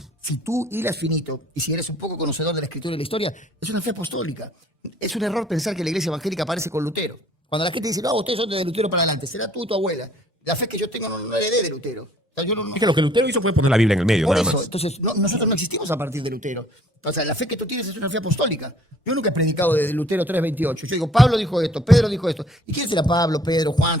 si tú hilas finito y si eres un poco conocedor de la escritura y la historia, es una fe apostólica. Es un error pensar que la iglesia evangélica aparece con Lutero. Cuando la gente dice, no, ustedes son de Lutero para adelante, será tú y tu abuela. La fe que yo tengo no heredé de Lutero. O sea, yo no, Es que lo que Lutero hizo fue poner la Biblia en el medio, por nada eso, más. entonces, nosotros no existimos a partir de Lutero. O sea, la fe que tú tienes es una fe apostólica. Yo nunca he predicado de Lutero 3:28. Yo digo, Pablo dijo esto, Pedro dijo esto. ¿Y quién será Pablo, Pedro, Juan,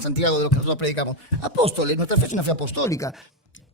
Santiago de los que nosotros predicamos? Apóstoles. Nuestra fe es una fe apostólica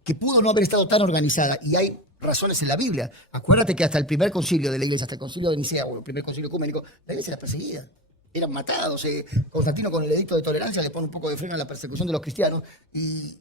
que pudo no haber estado tan organizada. Y hay razones en la Biblia. Acuérdate que hasta el primer concilio de la iglesia, hasta el concilio de Nicea, o el primer concilio ecuménico, la iglesia era perseguida. Eran matados. Constantino con el edicto de tolerancia le pone un poco de freno a la persecución de los cristianos. Y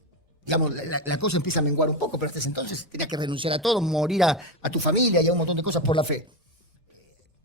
digamos, la cosa empieza a menguar un poco, pero hasta ese entonces tenías que renunciar a todo, morir a tu familia y a un montón de cosas por la fe.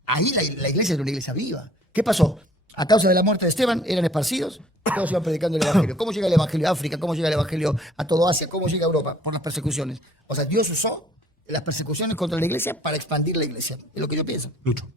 Ahí la iglesia era una iglesia viva. ¿Qué pasó? A causa de la muerte de Esteban, eran esparcidos, todos iban predicando el evangelio. ¿Cómo llega el evangelio a África? ¿Cómo llega el evangelio a todo Asia? ¿Cómo llega a Europa? Por las persecuciones. O sea, Dios usó las persecuciones contra la iglesia para expandir la iglesia. Es lo que yo pienso. Lucho.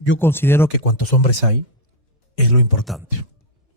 Yo considero que cuantos hombres hay es lo importante.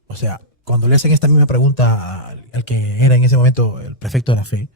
O sea, cuando le hacen esta misma pregunta al que era en ese momento el prefecto de la fe,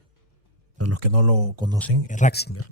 para los que no lo conocen, Ratzinger,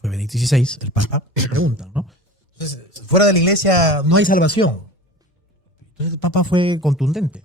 fue Benedicto XVI, el Papa, se preguntan, ¿no? Entonces, fuera de la iglesia no hay salvación. Entonces el Papa fue contundente.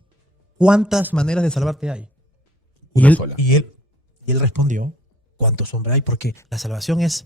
¿Cuántas maneras de salvarte hay? Una él, sola. y él respondió, ¿cuántos hombres hay? Porque la salvación es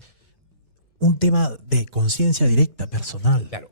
un tema de conciencia directa, personal. Claro,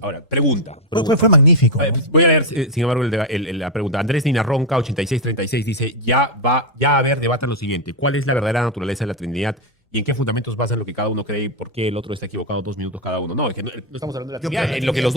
ahora pregunta. Fue magnífico. A ver, ¿no? voy a leer, sin embargo, la pregunta. Andrés Nina Ronca, 8636, dice, ya va a haber debate en lo siguiente. ¿Cuál es la verdadera naturaleza de la Trinidad y en qué fundamentos basan lo que cada uno cree y por qué el otro está equivocado 2 minutos cada uno? No, es que no estamos hablando de la Trinidad. creo que En lo que los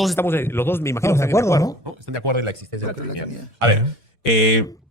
dos me imagino, Estamos de están de acuerdo, acuerdo, ¿no? Están de acuerdo en la existencia de la Yo creo en la Trinidad. Trinidad. A ver,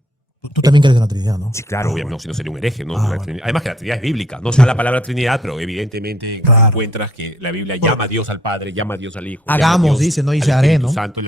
Tú también crees en la Trinidad, ¿no? sí, claro, obviamente, no, si no sería un hereje, ¿no? Ah, La bueno. Trinidad- Además que la Trinidad es bíblica. No está la palabra Trinidad, pero evidentemente Claro. encuentras que la Biblia llama a Dios al Padre, llama a Dios al Hijo. Hagamos, llama a Dios dice, no dice al haré, Espíritu ¿no? Santo.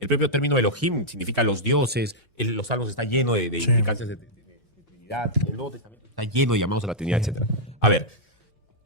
El propio término Elohim significa los dioses. Los salmos está lleno de Sí. implicancias de Trinidad. El Nuevo Testamento está lleno de llamados a la Trinidad, etc. A ver,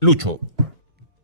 Lucho,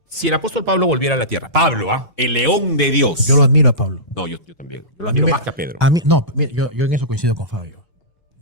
si el apóstol Pablo volviera a la tierra, Pablo, el león de Dios. Yo lo admiro a Pablo. No, yo también. Yo lo admiro más que a Pedro. A mí, no, mira, yo en eso coincido con Fabio.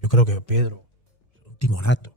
Yo creo que Pedro, un timorato.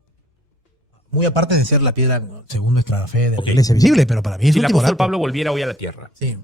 Muy aparte de ser la piedra, según nuestra fe, de la Ok. iglesia visible, pero para mí es Si un el apóstol timorato. Pablo volviera hoy a la tierra, Sí.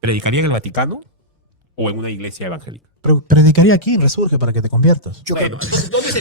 ¿predicaría en el Vaticano o en una iglesia evangélica? Pero predicaría aquí en Resurge para que te conviertas. Yo Bueno, creo- entonces, ¿dónde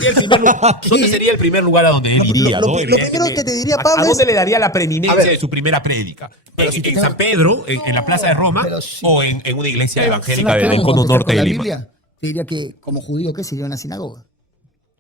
sería el primer lugar a donde él iría? Lo ¿no? primero Evidentemente. que te diría, ¿A Pablo, dónde es- le daría la preeminencia A ver. de su primera prédica? Pero ¿En, si te en quedas- San Pedro, en la Plaza de Roma, pero sí. o en una iglesia Si evangélica no del tengo cono contacto norte con de la Lima? Biblia, te diría que como judío, ¿qué sería una sinagoga?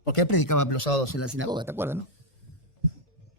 Porque él predicaba los sábados en la sinagoga, ¿te acuerdas, no?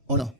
¿O no?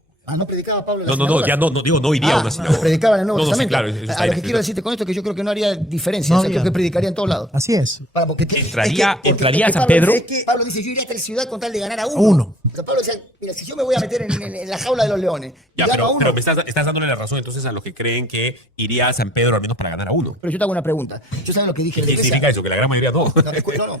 Ah, ¿no predicaba Pablo en la No, sinagoga? ya no, digo, no iría a una sinagoga. Predicaba en el Nuevo No, sí, Testamento. claro, eso está A lo que bien. quiero decirte con esto es que yo creo que no haría diferencia. No O sea, creo había. que predicaría en todos lados. Así es. Porque Entraría a San Pablo Pedro. dice, Pablo dice, yo iría a tal ciudad con tal de ganar a uno. Uno. O sea, Pablo decía, mira, si yo me voy a meter en la jaula de los leones y Ya, gano a pero, uno. pero me estás dándole la razón entonces a los que creen que iría a San Pedro al menos para ganar a uno. Pero yo te hago una pregunta. ¿Yo sabes lo que dije ¿Qué de la iglesia? significa eso? Que la gran mayoría no. No.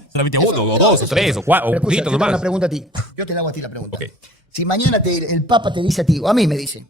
Solamente Eso- uno, o no, dos, o eso tres, no. o cuatro, o Pero un escucha, poquito yo te hago una nomás. pregunta a ti. Yo te la hago a ti la pregunta. Ok. Si mañana el Papa te dice a ti, o a mí me dice,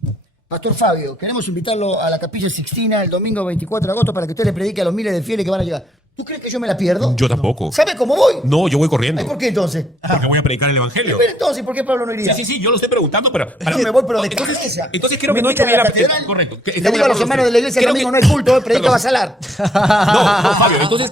Pastor Fabio, queremos invitarlo a la Capilla Sixtina el domingo 24 de agosto para que usted le predique a los miles de fieles que van a llegar. ¿Tú crees que yo me la pierdo? Yo tampoco. ¿Sabe cómo voy? No, yo voy corriendo. Ay, ¿por qué entonces? Porque voy a predicar el evangelio. Pero entonces, ¿por qué Pablo no iría? Sí, yo lo estoy preguntando, pero. Yo me voy, pero de entonces, cabeza. entonces creo que Me no he hecho invitan bien a la. catedral. Correcto. Le digo a los hermanos de la iglesia el Creo domingo, que- no hay culto, predica Perdón. Basalar. No, Fabio, entonces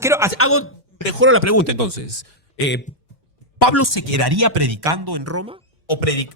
mejoro la pregunta entonces. ¿Pablo se quedaría predicando en Roma?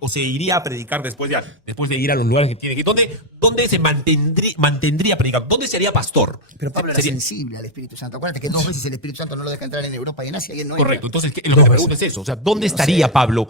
¿O se iría a predicar después de ir a los lugares que tiene que ir? ¿Dónde se mantendría predicando? ¿Dónde sería pastor? Pero Pablo era Sería- sensible al Espíritu Santo. Acuérdate que 2 veces el Espíritu Santo no lo deja entrar en Europa y en Asia y él no Correcto, entra. entonces lo que te pregunto es eso. O sea, ¿dónde estaría Pablo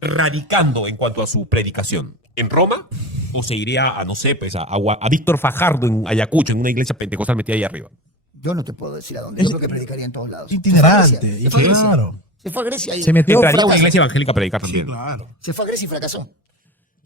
radicando en cuanto a su predicación? ¿En Roma? ¿O se iría a, no sé, pues a Víctor Fajardo en Ayacucho, en una iglesia pentecostal metida ahí arriba? Yo no te puedo decir a dónde. Yo creo que predicaría en todos lados. Itinerante. Se fue a Grecia. Claro. Se fue a Grecia y Se metió Entraría a una fracasó. iglesia evangélica a predicar Sí, también. claro. Se fue a Grecia y fracasó.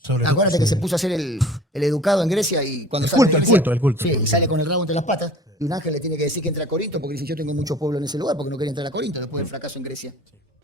Sobre todo, Acuérdate que sí. se puso a hacer el educado en Grecia y cuando El sale culto, de el Grecia- culto, el culto. Sí, y sale con el rabo entre las patas y un ángel le tiene que decir que entra a Corinto porque dice yo tengo mucho pueblo en ese lugar porque no quería entrar a Corinto después del fracaso en Grecia.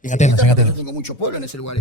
En Atenas, Entra en porque Atenas. Yo tengo mucho pueblo en ese lugar.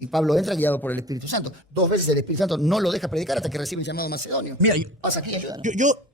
Y Pablo entra guiado por el Espíritu Santo. 2 veces el Espíritu Santo no lo deja predicar hasta que recibe el llamado macedonio. Mira, Pasa aquí y ayuda. yo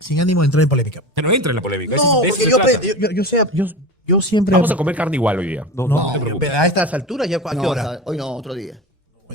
sin ánimo de entrar en polémica. Pero entra en la polémica. No, de eso porque se yo, trata. yo siempre. Vamos a comer carne igual hoy día. No, No, te preocupes. pero a estas alturas, ¿ya a qué No, hora? hoy no, otro día.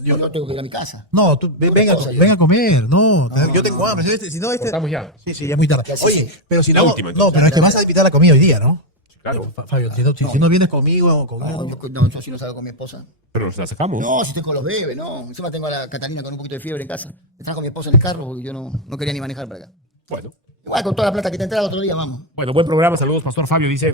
Yo tengo que ir a mi casa. No, tú venga a comer. No, yo tengo hambre. Si no, Cortamos ya. Sí, ya es muy tarde. Ya, sí, Oye, sí. pero si La no. última, No, entonces. pero es que vas a invitar a la comida hoy día, ¿no? Claro. Fabio, si no vienes conmigo, con uno. No, yo si no salgo con mi esposa. Pero nos la sacamos. No, si estoy con los bebés, no. Encima tengo a la Catalina con un poquito de fiebre en casa. Me trajo mi esposa en el carro porque yo no quería ni manejar para acá. Bueno. Igual con toda la plata que te entraba otro día, vamos. Bueno, buen programa. Saludos, Pastor Fabio. Dice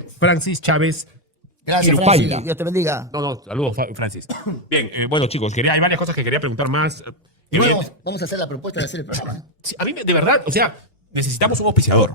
Francis Chávez. Gracias, Irupaila. Francis. Dios te bendiga. No, saludos, Francis. Bien, bueno, chicos, hay varias cosas que quería preguntar más. Bueno, vamos a hacer la propuesta de hacer el programa. Sí, a mí, de verdad, o sea, necesitamos un auspiciador.